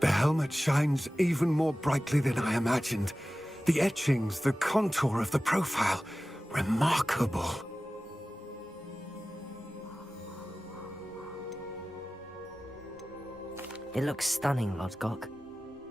The helmet shines even more brightly than I imagined. The etchings, the contour of the profile, remarkable. It looks stunning, Lodgok.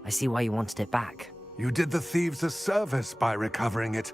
I see why you wanted it back. You did the thieves a service by recovering it.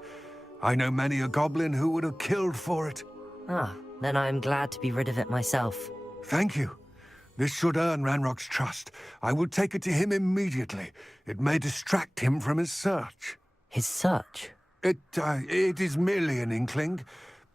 I know many a goblin who would have killed for it. Ah, then I am glad to be rid of it myself. Thank you. This should earn Ranrock's trust. I will take it to him immediately. It may distract him from his search. His search? It is merely an inkling.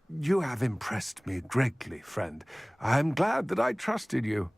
You have impressed me greatly, friend. I am glad that I trusted you.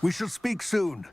We shall speak soon.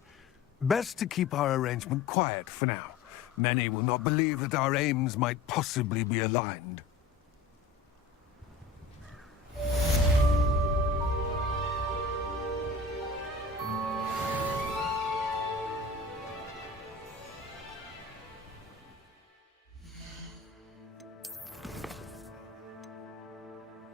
Best to keep our arrangement quiet for now. Many will not believe that our aims might possibly be aligned.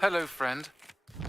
Hello, friend. I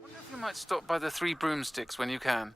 wonder if you might stop by the Three Broomsticks when you can.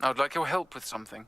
I would like your help with something.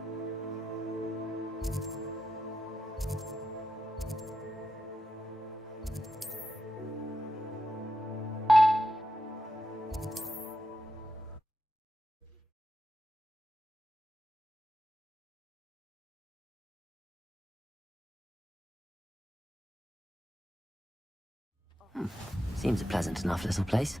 Seems a pleasant enough little place.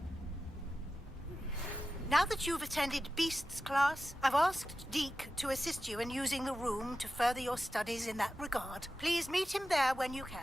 Now that you've attended Beasts class, I've asked Deke to assist you in using the room to further your studies in that regard. Please meet him there when you can.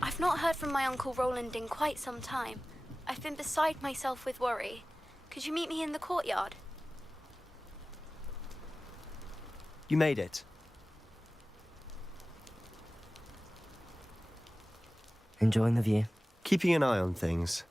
I've not heard from my Uncle Roland in quite some time. I've been beside myself with worry. Could you meet me in the courtyard? You made it. Enjoying the view? Keeping an eye on things.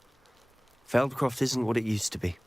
Feldcroft isn't what it used to be.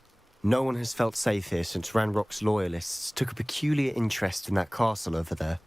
No one has felt safe here since Ranrock's loyalists took a peculiar interest in that castle over there.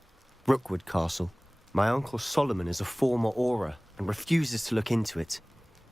Rookwood Castle. My Uncle Solomon is a former Auror and refuses to look into it,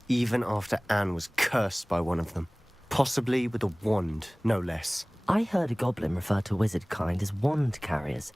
even after Anne was cursed by one of them. Possibly with a wand, no less. I heard a goblin refer to wizard kind as wand carriers.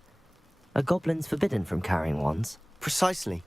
Are goblins forbidden from carrying wands? Precisely.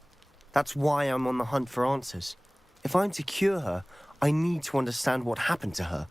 That's why I'm on the hunt for answers. If I'm to cure her, I need to understand what happened to her.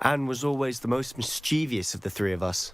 Anne was always the most mischievous of the three of us.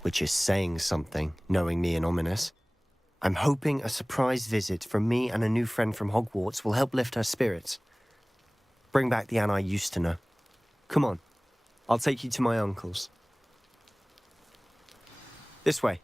Which is saying something, knowing me and Ominous. I'm hoping a surprise visit from me and a new friend from Hogwarts will help lift her spirits. Bring back the Anne I used to know. Come on, I'll take you to my uncle's. This way.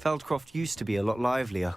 Feldcroft used to be a lot livelier.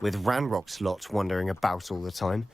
With Ranrock's lot wandering about all the time,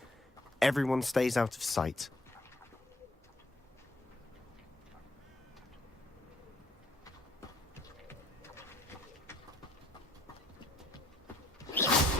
everyone stays out of sight.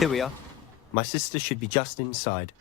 Here we are. My sister should be just inside.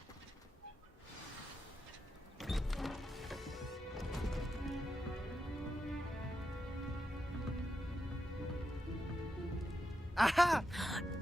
Aha!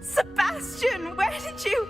Sebastian, where did you...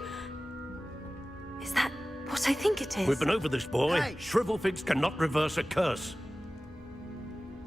Is that what I think it is? We've been over this, boy. Hey. Shrivelfigs cannot reverse a curse.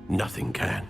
Nothing can.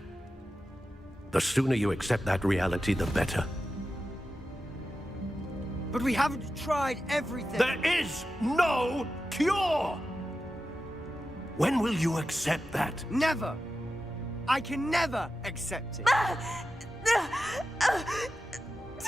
The sooner you accept that reality, the better. But we haven't tried everything. There is no cure! When will you accept that? Never. I can never accept it.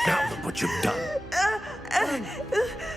Now look what you've done.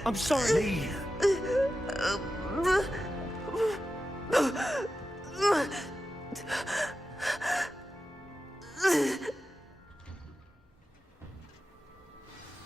I'm sorry. Leave.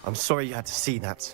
I'm sorry you had to see that.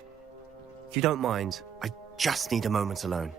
If you don't mind, I just need a moment alone.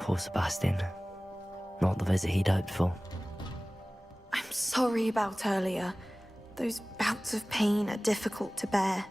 Poor Sebastian. Not the visit he'd hoped for. I'm sorry about earlier. Those bouts of pain are difficult to bear.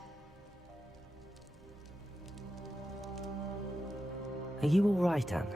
Are you all right, Anne?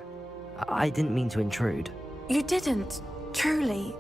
I didn't mean to intrude. You didn't, truly.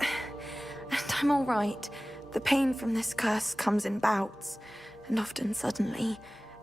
And I'm all right. The pain from this curse comes in bouts, and often suddenly.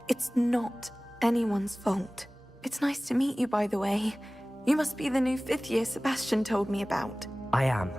It's not anyone's fault. It's nice to meet you, by the way. You must be the new 5th year Sebastian told me about. I am.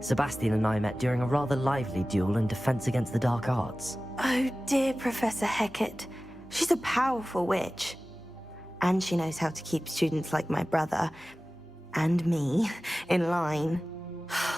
Sebastian and I met during a rather lively duel in Defense Against the Dark Arts. Oh dear, Professor Hecat. She's a powerful witch. And she knows how to keep students like my brother, and me, in line.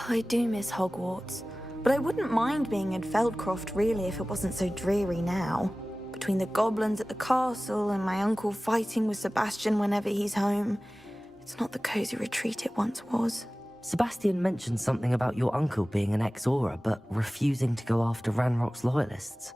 I do miss Hogwarts, but I wouldn't mind being in Feldcroft, really, if it wasn't so dreary now. Between the goblins at the castle and my uncle fighting with Sebastian whenever he's home, it's not the cozy retreat it once was. Sebastian mentioned something about your uncle being an ex-Auror, but refusing to go after Ranrock's loyalists.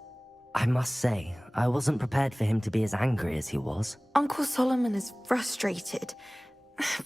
I must say, I wasn't prepared for him to be as angry as he was. Uncle Solomon is frustrated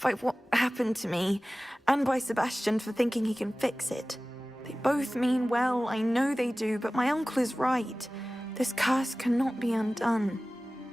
by what happened to me, and by Sebastian for thinking he can fix it. They both mean well, I know they do, but my uncle is right. This curse cannot be undone.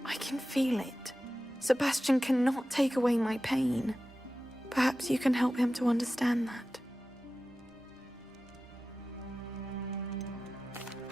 I can feel it. Sebastian cannot take away my pain. Perhaps you can help him to understand that.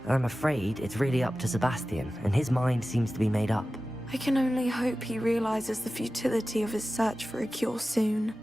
I'm afraid it's really up to Sebastian, and his mind seems to be made up. I can only hope he realizes the futility of his search for a cure soon.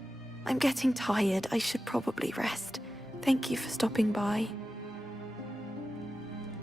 I'm getting tired. I should probably rest. Thank you for stopping by.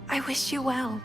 I wish you well.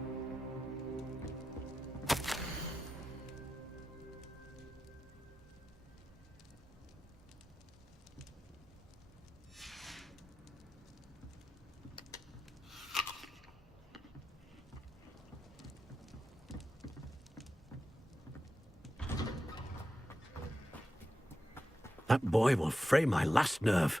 That boy will fray my last nerve.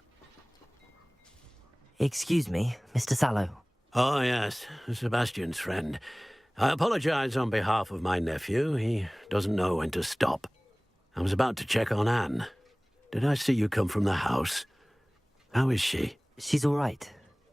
Excuse me, Mr. Sallow. Oh, yes, Sebastian's friend. I apologize on behalf of my nephew. He doesn't know when to stop. I was about to check on Anne. Did I see you come from the house? How is she? She's all right.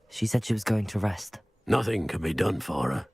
She said she was going to rest. Nothing can be done for her.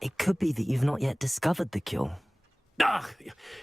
It could be that you've not yet discovered the cure. Ah,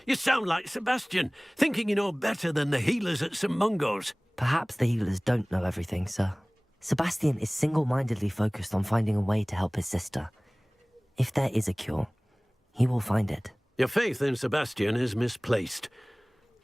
you sound like Sebastian, thinking you know better than the healers at St. Mungo's. Perhaps the healers don't know everything, sir. Sebastian is single-mindedly focused on finding a way to help his sister. If there is a cure, he will find it. Your faith in Sebastian is misplaced.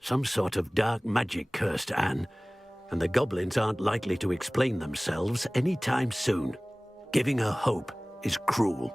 Some sort of dark magic cursed Anne, and the goblins aren't likely to explain themselves anytime soon. Giving her hope is cruel.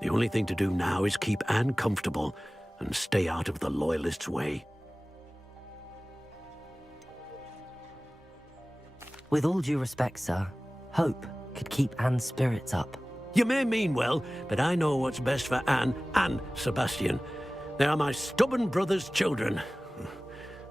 The only thing to do now is keep Anne comfortable and stay out of the Loyalists' way. With all due respect, sir, hope could keep Anne's spirits up. You may mean well, but I know what's best for Anne and Sebastian. They are my stubborn brother's children.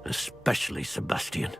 Especially Sebastian.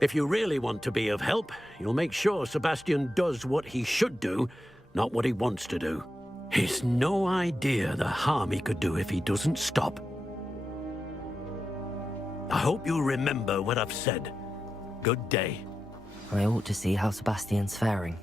If you really want to be of help, you'll make sure Sebastian does what he should do, not what he wants to do. He's no idea the harm he could do if he doesn't stop. I hope you remember what I've said. Good day. I ought to see how Sebastian's faring.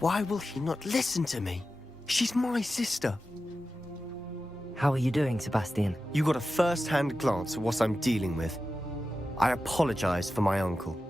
Why will he not listen to me? She's my sister. How are you doing, Sebastian? You got a first-hand glance at what I'm dealing with. I apologize for my uncle.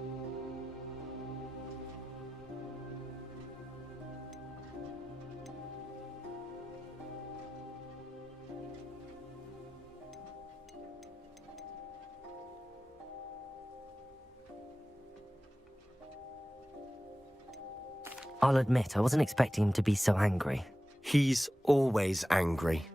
I'll admit, I wasn't expecting him to be so angry. He's always angry.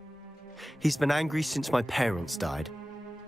He's been angry since my parents died.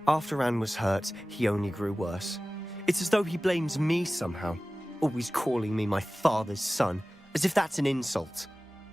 After Anne was hurt, he only grew worse. It's as though he blames me somehow, always calling me my father's son, as if that's an insult.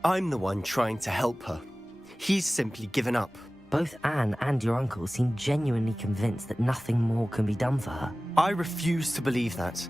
I'm the one trying to help her. He's simply given up. Both Anne and your uncle seem genuinely convinced that nothing more can be done for her. I refuse to believe that.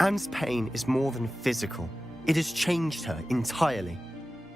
Anne's pain is more than physical. It has changed her entirely.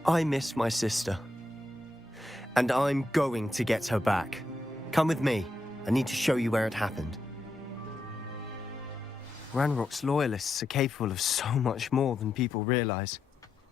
I miss my sister. And I'm going to get her back. Come with me. I need to show you where it happened. Ranrock's loyalists are capable of so much more than people realize.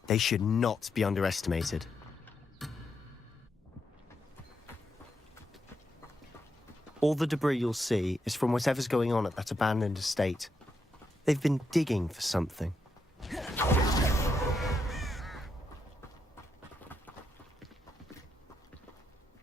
They should not be underestimated. All the debris you'll see is from whatever's going on at that abandoned estate. They've been digging for something.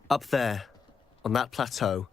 Up there, on that plateau,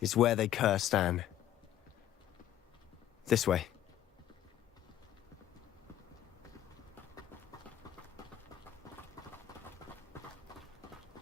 is where they cursed Anne. This way.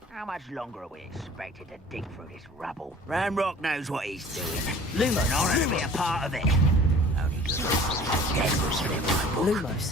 How much longer are we expected to dig through this rubble? Ranrock knows what he's doing. Lumos, I want to be a part of it. Only good. Dead will split my book. Lumos.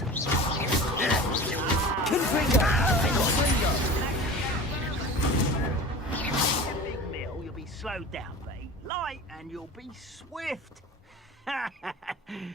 Big mill, you'll be slowed down, but eat light and you'll be swift.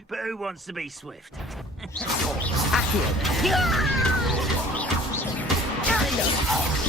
But who wants to be swift?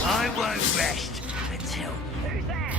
I won't rest until... Who's that?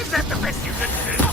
Is that the best you can do?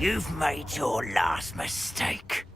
You've made your last mistake.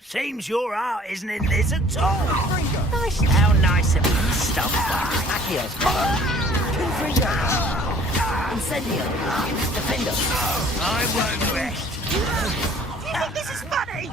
Seems your heart isn't in this at all. Nice. How nice of you to stop by. Accio. Confringo. Incendio. Defendo. I won't rest. You think this is funny?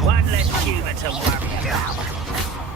One less humour to worry about.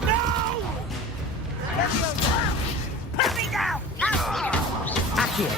No! Put me down! Accio.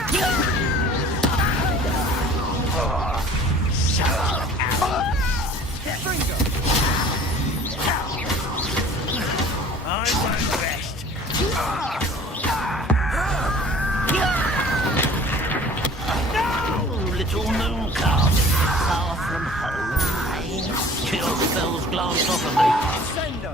See those spells glance off of me. Sendo!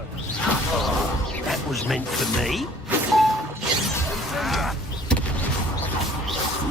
That was meant for me.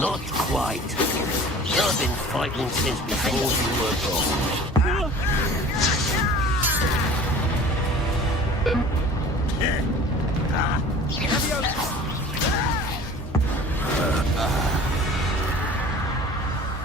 Not quite. I've been fighting since before you were born.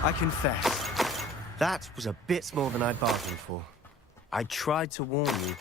I confess, that was a bit more than I bargained for. I tried to warn you.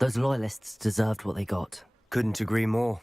Those loyalists deserved what they got. Couldn't agree more.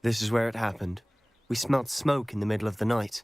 This is where it happened. We smelled smoke in the middle of the night.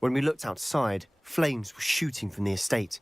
When we looked outside, flames were shooting from the estate.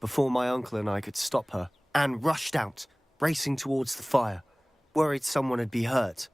Before my uncle and I could stop her, Anne rushed out, racing towards the fire, worried someone had been hurt.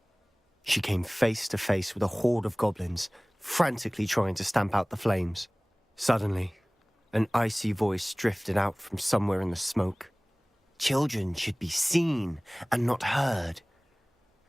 She came face to face with a horde of goblins, frantically trying to stamp out the flames. Suddenly, an icy voice drifted out from somewhere in the smoke. Children should be seen and not heard.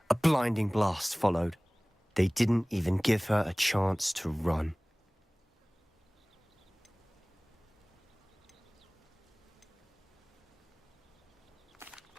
A blinding blast followed. They didn't even give her a chance to run.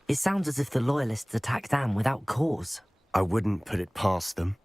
It sounds as if the Loyalists attacked Anne without cause. I wouldn't put it past them,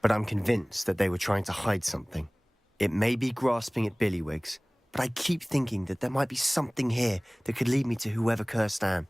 but I'm convinced that they were trying to hide something. It may be grasping at Billywigs, but I keep thinking that there might be something here that could lead me to whoever cursed Anne.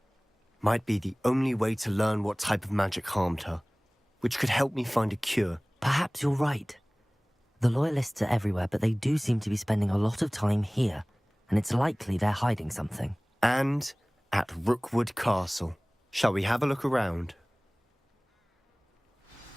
Might be the only way to learn what type of magic harmed her, which could help me find a cure. Perhaps you're right. The Loyalists are everywhere, but they do seem to be spending a lot of time here, and it's likely they're hiding something. And at Rookwood Castle. Shall we have a look around?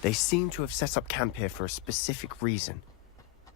They seem to have set up camp here for a specific reason.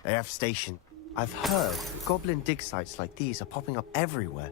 They have stationed. I've heard goblin dig sites like these are popping up everywhere.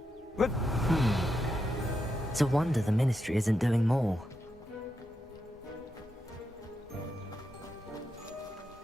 It's a wonder the Ministry isn't doing more.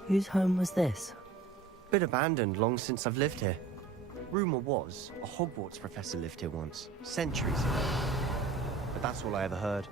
Whose home was this? Bit abandoned long since I've lived here. Rumour was a Hogwarts professor lived here once, centuries ago. But that's all I ever heard.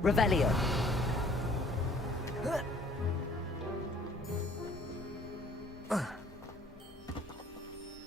Revelio.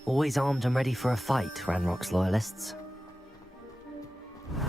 Always armed and ready for a fight, Ranrock's Loyalists. Might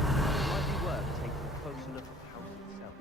be worth taking a closer look at the house itself.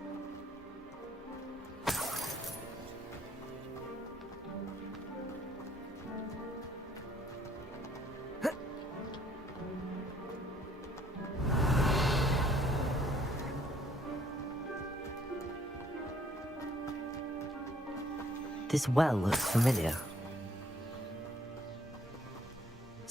This well looks familiar.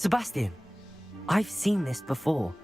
Sebastian, I've seen this before.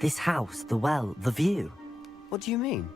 This house, the well, the view. What do you mean?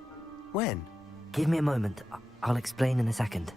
When? Give me a moment. I'll explain in a second.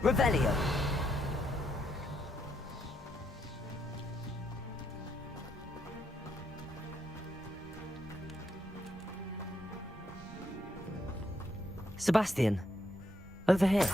Revelio. Sebastian, over here.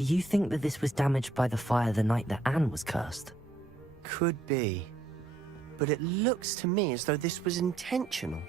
Do you think that this was damaged by the fire the night that Anne was cursed? Could be. But it looks to me as though this was intentional.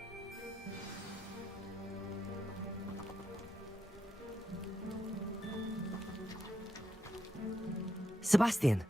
Sebastian,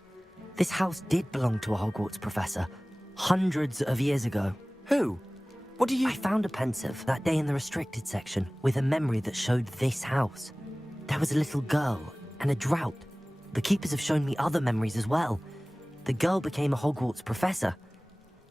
this house did belong to a Hogwarts professor. Hundreds of years ago. Who? What do you... I found a pensive that day in the restricted section with a memory that showed this house. There was a little girl and a drought. The keepers have shown me other memories as well. The girl became a Hogwarts professor.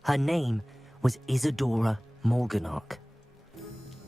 Her name was Isadora Morganach.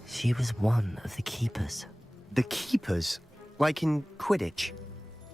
She was one of the keepers. The keepers? Like in Quidditch?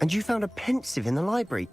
And you found a pensive in the library?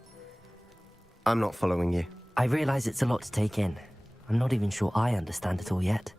I'm not following you. I realize it's a lot to take in. I'm not even sure I understand it all yet.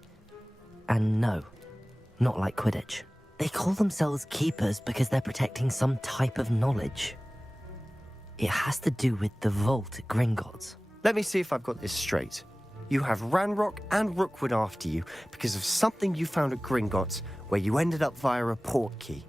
And no, not like Quidditch. They call themselves keepers because they're protecting some type of knowledge. It has to do with the vault at Gringotts. Let me see if I've got this straight. You have Ranrock and Rookwood after you because of something you found at Gringotts where you ended up via a port key.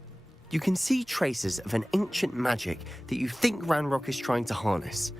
You can see traces of an ancient magic that you think Ranrock is trying to harness.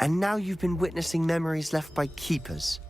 And now you've been witnessing memories left by keepers.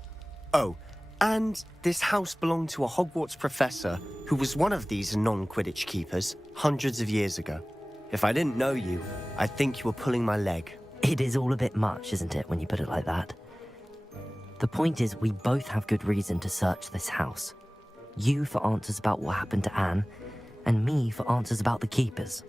Oh, and this house belonged to a Hogwarts professor who was one of these non-Quidditch keepers hundreds of years ago. If I didn't know you, I'd think you were pulling my leg. It is all a bit much, isn't it, when you put it like that? The point is, we both have good reason to search this house. You for answers about what happened to Anne, and me for answers about the keepers.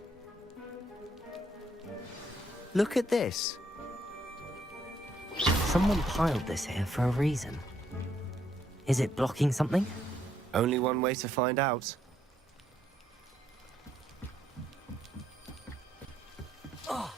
Look at this. Someone piled this here for a reason. Is it blocking something? Only one way to find out. Oh.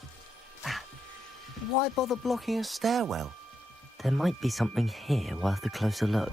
Why bother blocking a stairwell? There might be something here worth a closer look.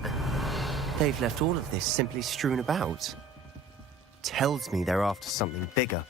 They've left all of this simply strewn about. Tells me they're after something bigger.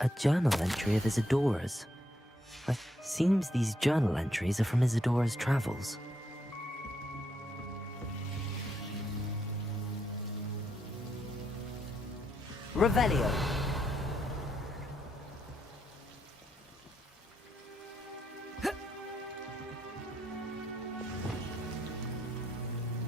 A journal entry of Isadora's. Seems these journal entries are from Isadora's travels. Revelio.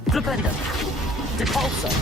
Flipendo. Depulso.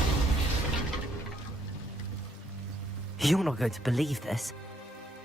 You're not going to believe this.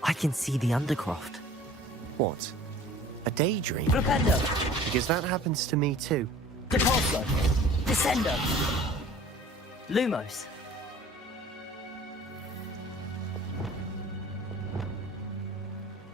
I can see the Undercroft. What? A daydream? Flipendo. Because that happens to me too. Depulso. Descendo. Lumos.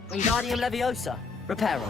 Wingardium Leviosa. Reparo.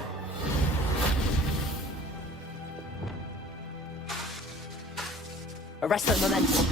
Arresto Momentum.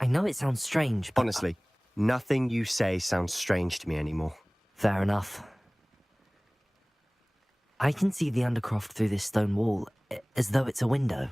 I know it sounds strange, but... Honestly, nothing you say sounds strange to me anymore. Fair enough. I can see the Undercroft through this stone wall, as though it's a window.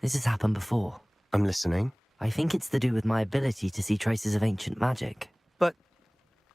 This has happened before. I'm listening. I think it's to do with my ability to see traces of ancient magic. But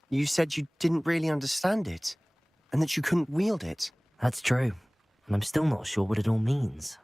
you said you didn't really understand it, and that you couldn't wield it. That's true, and I'm still not sure what it all means.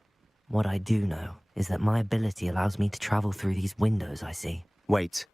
What I do know is that my ability allows me to travel through these windows I see. Wait.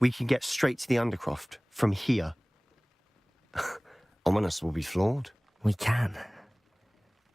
We can get straight to the Undercroft from here. Ominous will be floored. We can.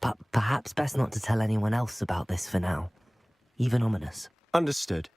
But perhaps best not to tell anyone else about this for now. Even Ominous. Understood.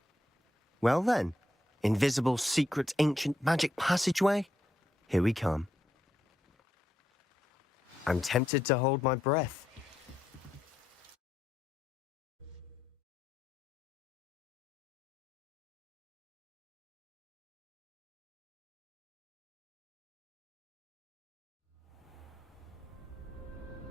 Well then, invisible, secret, ancient magic passageway? Here we come. I'm tempted to hold my breath.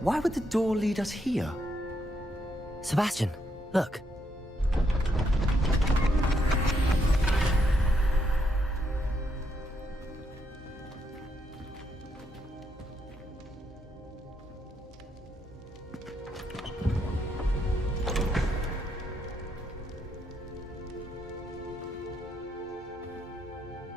Why would the door lead us here? Sebastian, look.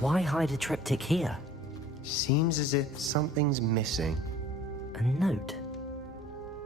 Why hide a triptych here? Seems as if something's missing. A note.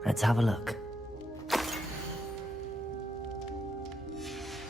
Let's have a look.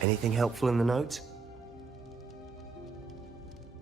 Anything helpful in the note?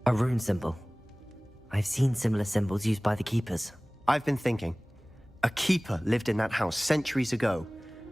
A rune symbol. I've seen similar symbols used by the keepers. I've been thinking. A keeper lived in that house centuries ago,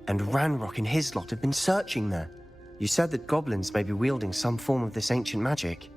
and Ranrock and his lot have been searching there. You said that goblins may be wielding some form of this ancient magic.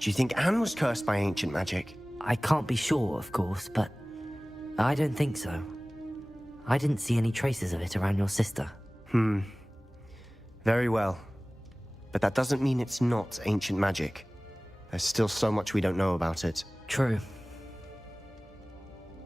Do you think Anne was cursed by ancient magic? I can't be sure, of course, but I don't think so. I didn't see any traces of it around your sister. Very well. But that doesn't mean it's not ancient magic. There's still so much we don't know about it. True.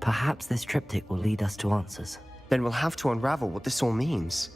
Perhaps this triptych will lead us to answers. Then we'll have to unravel what this all means.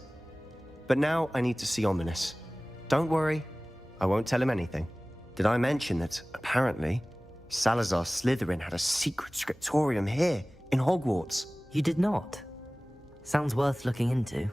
But now I need to see Ominous. Don't worry, I won't tell him anything. Did I mention that, apparently, Salazar Slytherin had a secret scriptorium here, in Hogwarts? You did not? Sounds worth looking into.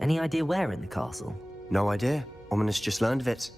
Any idea where in the castle? No idea. Ominous just learned of it.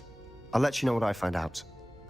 I'll let you know what I find out.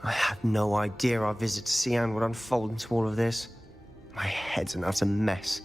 I had no idea our visit to Cian would unfold into all of this. My head's an utter mess.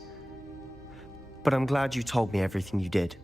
But I'm glad you told me everything you did.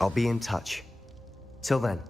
I'll be in touch. Till then.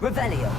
Revelio.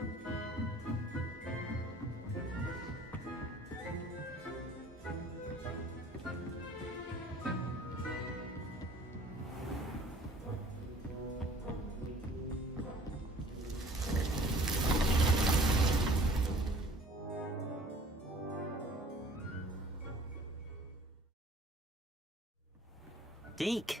Deke.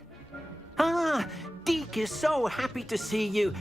Ah, Deke is so happy to see you.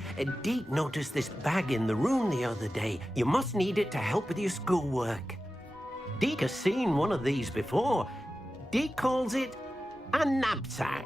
Deke noticed this bag in the room the other day. You must need it to help with your schoolwork. Deke has seen one of these before. Deke calls it a knapsack.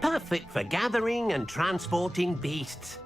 Perfect for gathering and transporting beasts.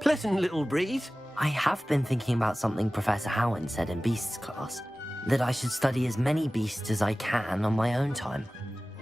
Pleasant little breeze. I have been thinking about something Professor Howard said in Beasts class, that I should study as many beasts as I can on my own time.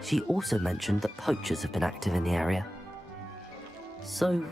She also mentioned that poachers have been active in the area. So,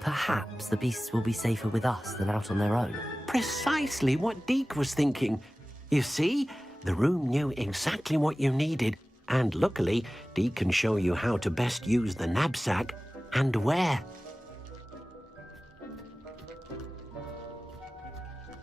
perhaps the beasts will be safer with us than out on their own. Precisely what Deke was thinking. You see, the room knew exactly what you needed, and luckily, Deke can show you how to best use the knapsack and where.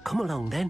Come along, then.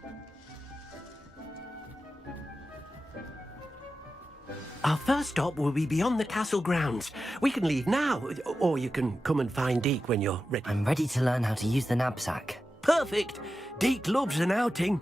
Our first stop will be beyond the castle grounds. We can leave now, or you can come and find Deke when you're ready. I'm ready to learn how to use the knapsack. Perfect! Deke loves an outing.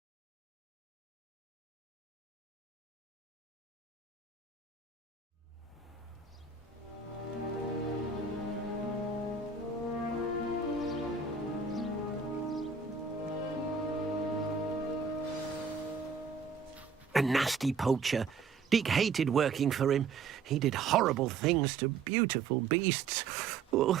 A nasty poacher. Deke hated working for him. He did horrible things to beautiful beasts. Oh,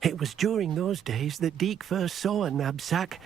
it was during those days that Deke first saw a knapsack.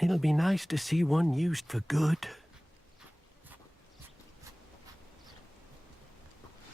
It'll be nice to see one used for good.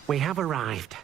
We have arrived.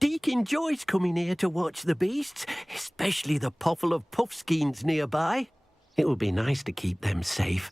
Deke enjoys coming here to watch the beasts, especially the potful of puffskeins nearby. It will be nice to keep them safe.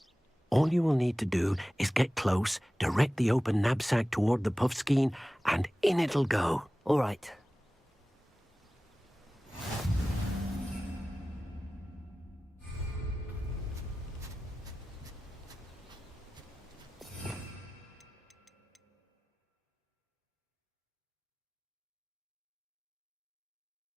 All you will need to do is get close, direct the open knapsack toward the puffskein, and in it'll go. All right.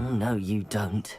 Oh, no, you don't.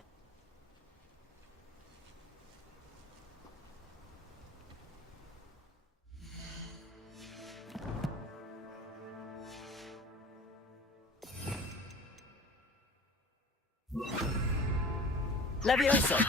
Levioso!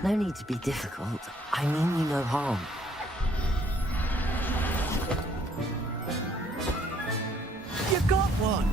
No need to be difficult. I mean you no harm. You got one!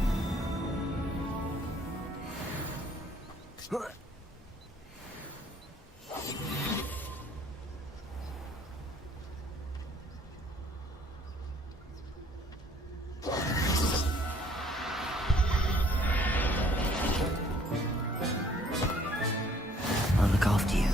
I'll look after you.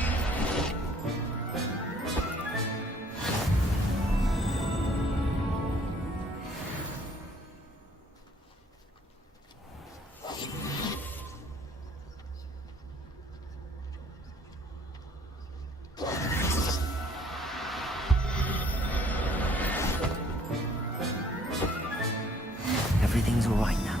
Everything's all right now.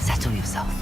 Settle yourself.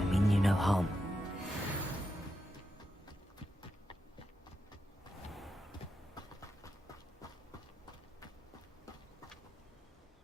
I mean you no harm.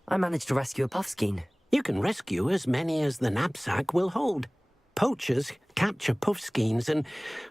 I managed to rescue a puffskein. You can rescue as many as the knapsack will hold. Poachers capture puffskeins and,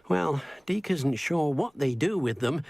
well, Deke isn't sure what they do with them.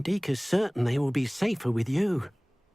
Deke is certain they will be safer with you.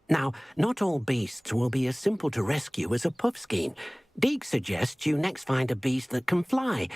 Now, not all beasts will be as simple to rescue as a puffskein. Deke suggests you next find a beast that can fly.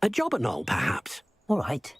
A jobberknoll, perhaps. All right.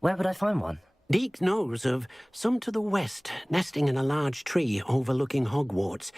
Where would I find one? Deke knows of some to the west, nesting in a large tree overlooking Hogwarts.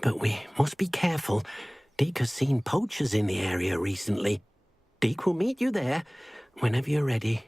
But we must be careful. Deke has seen poachers in the area recently. Deke will meet you there whenever you're ready.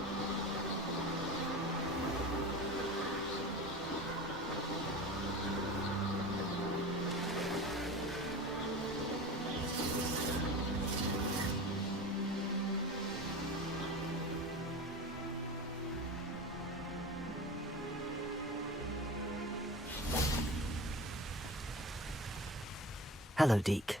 Hello, Deke.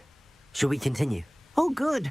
Shall we continue? Oh, good.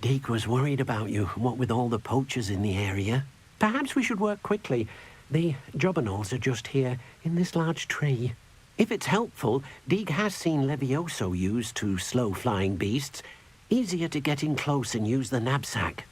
Deke was worried about you, what with all the poachers in the area. Perhaps we should work quickly. The jobberknolls are just here, in this large tree. If it's helpful, Deke has seen Levioso used to slow flying beasts. Easier to get in close and use the knapsack.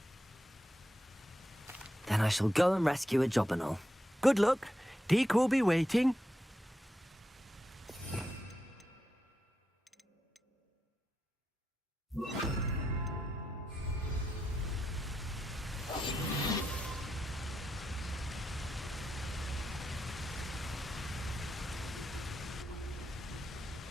Then I shall go and rescue a Jobberknoll. Good luck. Deke will be waiting.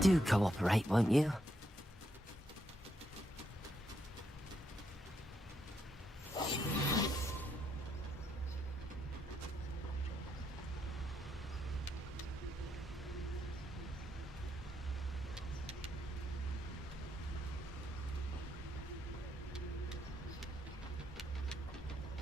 Do cooperate, won't you?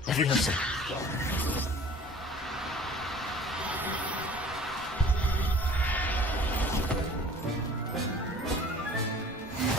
Leviosa.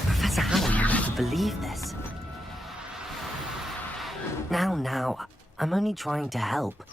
Professor Howell will never believe this. Now, I'm only trying to help.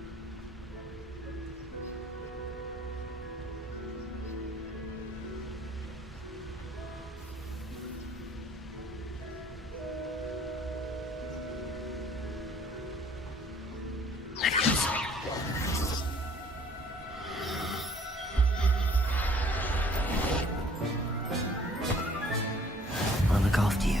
I'll look after you.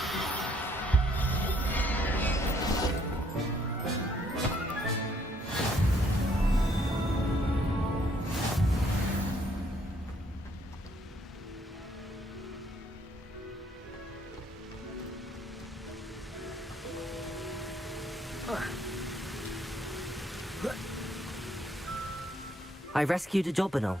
I rescued a Jobberknoll.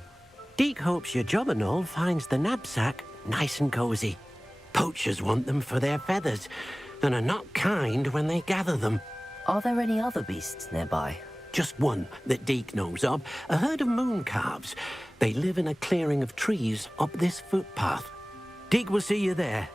Deke hopes your Jobberknoll finds the knapsack nice and cozy. Poachers want them for their feathers, and are not kind when they gather them. Are there any other beasts nearby? Just one that Deke knows of, a herd of moon calves. They live in a clearing of trees up this footpath. Deke will see you there.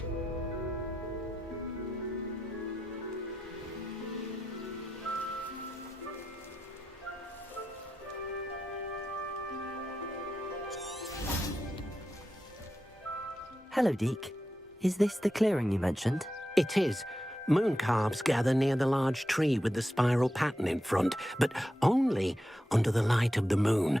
Hello, Deke. Is this the clearing you mentioned? It is. Moon calves gather near the large tree with the spiral pattern in front, but only under the light of the moon.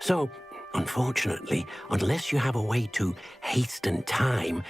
So, unfortunately, unless you have a way to hasten time,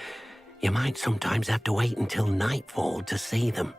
you might sometimes have to wait until nightfall to see them.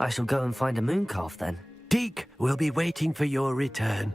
I shall go and find a moon calf then. Deke will be waiting for your return.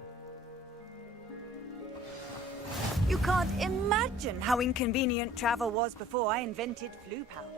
You can't imagine how inconvenient travel was before I invented flu powder.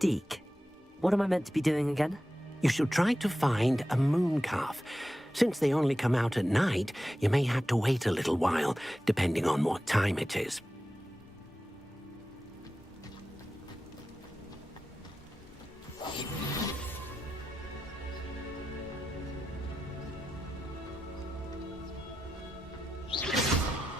Deke, what am I meant to be doing again? You should try to find a moon calf. Since they only come out at night, you may have to wait a little while, depending on what time it is.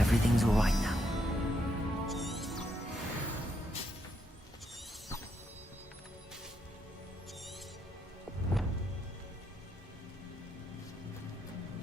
Everything's all right now.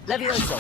Levioso!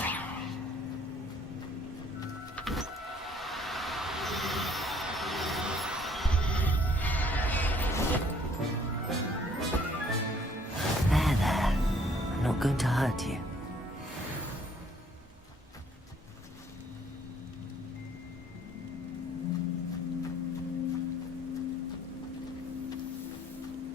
There. I'm not going to hurt you.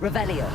Revelio.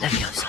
Levioso.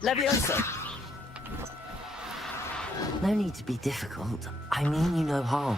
Levioso! No need to be difficult. I mean you no harm.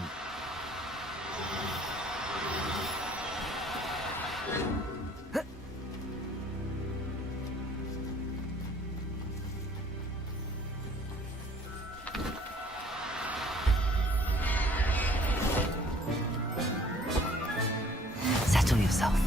Settle yourself.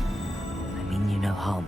I mean you no harm.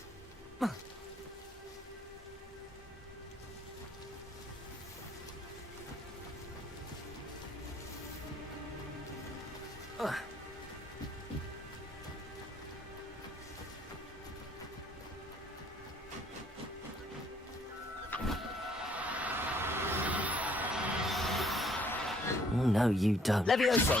Oh, no, you don't. Levioso!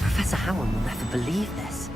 Professor Howard will never believe this.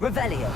Revelio.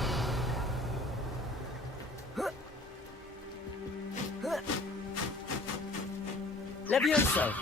Levioso.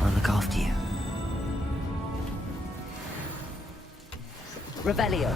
I'll look after you. Revelio.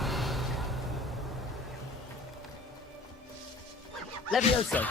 Levioso.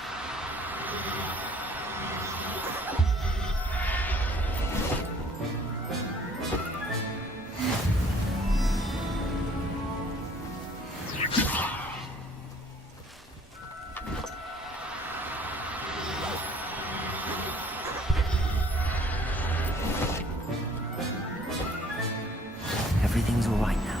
Everything's all right now.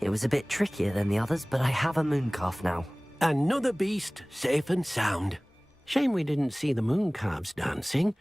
It was a bit trickier than the others, but I have a moon calf now. Another beast, safe and sound. Shame we didn't see the moon calves dancing.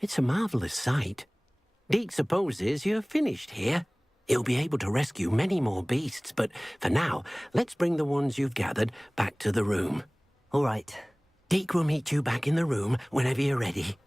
It's a marvelous sight. Deke supposes you're finished here. He'll be able to rescue many more beasts, but for now, let's bring the ones you've gathered back to the room. All right. Deke will meet you back in the room whenever you're ready.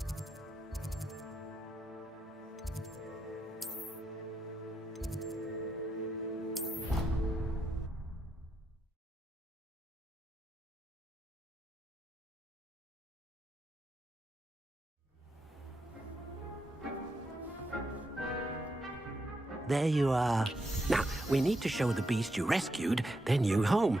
There you are. Now, we need to show the beast you rescued their new home.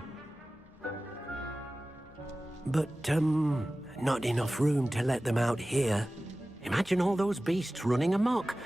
But, not enough room to let them out here. Imagine all those beasts running amok.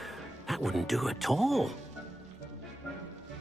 That wouldn't do at all.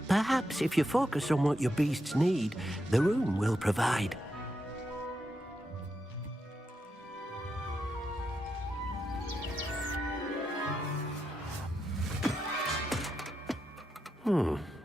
Perhaps if you focus on what your beasts need, the room will provide.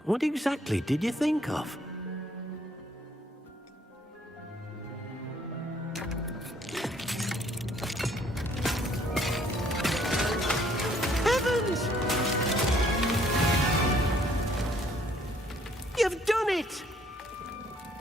What exactly did you think of? Heavens! You've done it!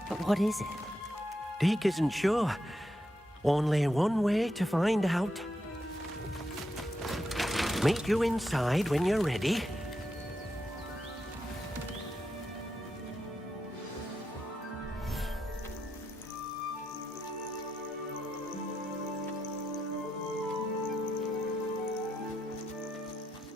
But what is it? Deke isn't sure. Only one way to find out. Meet you inside when you're ready.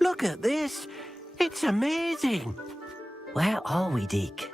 Look at this. It's amazing. Where are we, Deke?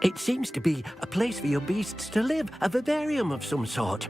It seems to be a place for your beasts to live, a vivarium of some sort.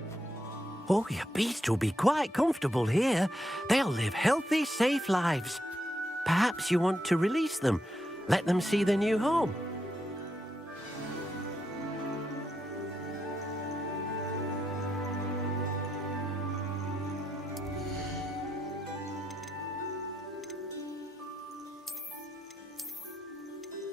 Oh, your beasts will be quite comfortable here. They'll live healthy, safe lives. Perhaps you want to release them, let them see their new home.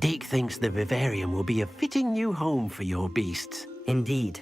Deke thinks the vivarium will be a fitting new home for your beasts. Indeed.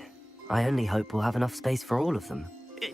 I only hope we'll have enough space for all of them.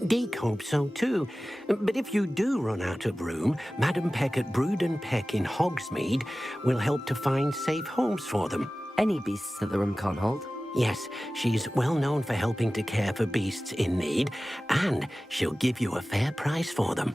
Deke hopes so too. But if you do run out of room, Madam Peck at Brood and Peck in Hogsmeade will help to find safe homes for them. Any beasts that the room can't hold? Yes, she's well known for helping to care for beasts in need, and she'll give you a fair price for them.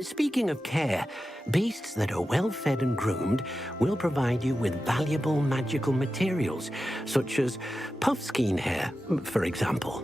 Speaking of care, beasts that are well fed and groomed will provide you with valuable magical materials, such as puffskein hair, for example.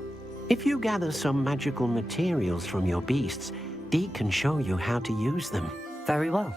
If you gather some magical materials from your beasts, Deke can show you how to use them. Very well.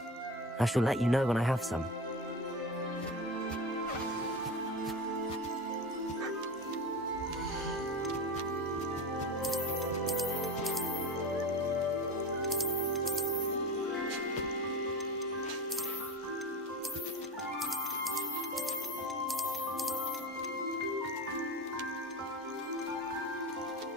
I shall let you know when I have some.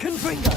Confringo!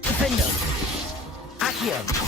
Defender! Accio!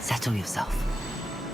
Settle yourself.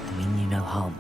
I mean you no harm.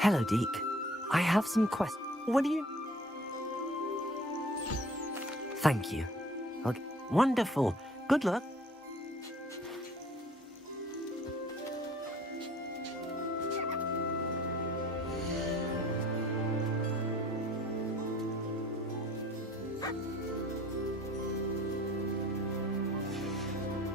Hello, Deke. I have some questions. What do you... Thank you. Wonderful. Good luck.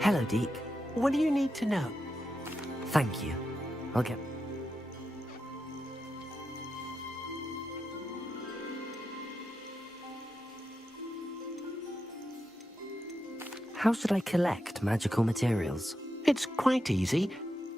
Hello, Deke. What do you need to know? Thank you. I'll get... How should I collect magical materials? It's quite easy.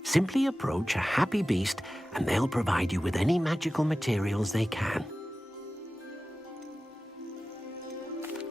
Simply approach a happy beast and they'll provide you with any magical materials they can.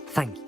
Thank you.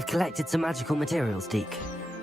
I've collected some magical materials, Deke.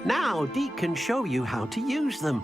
Now, Deke can show you how to use them.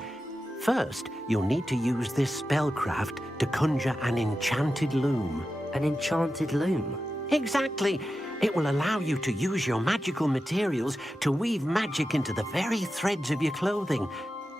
First, you'll need to use this spellcraft to conjure an enchanted loom. An enchanted loom? Exactly. It will allow you to use your magical materials to weave magic into the very threads of your clothing,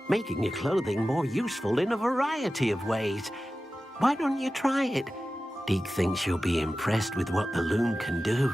making your clothing more useful in a variety of ways. Why don't you try it? Deke thinks you'll be impressed with what the loom can do.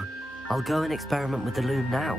I'll go and experiment with the loom now.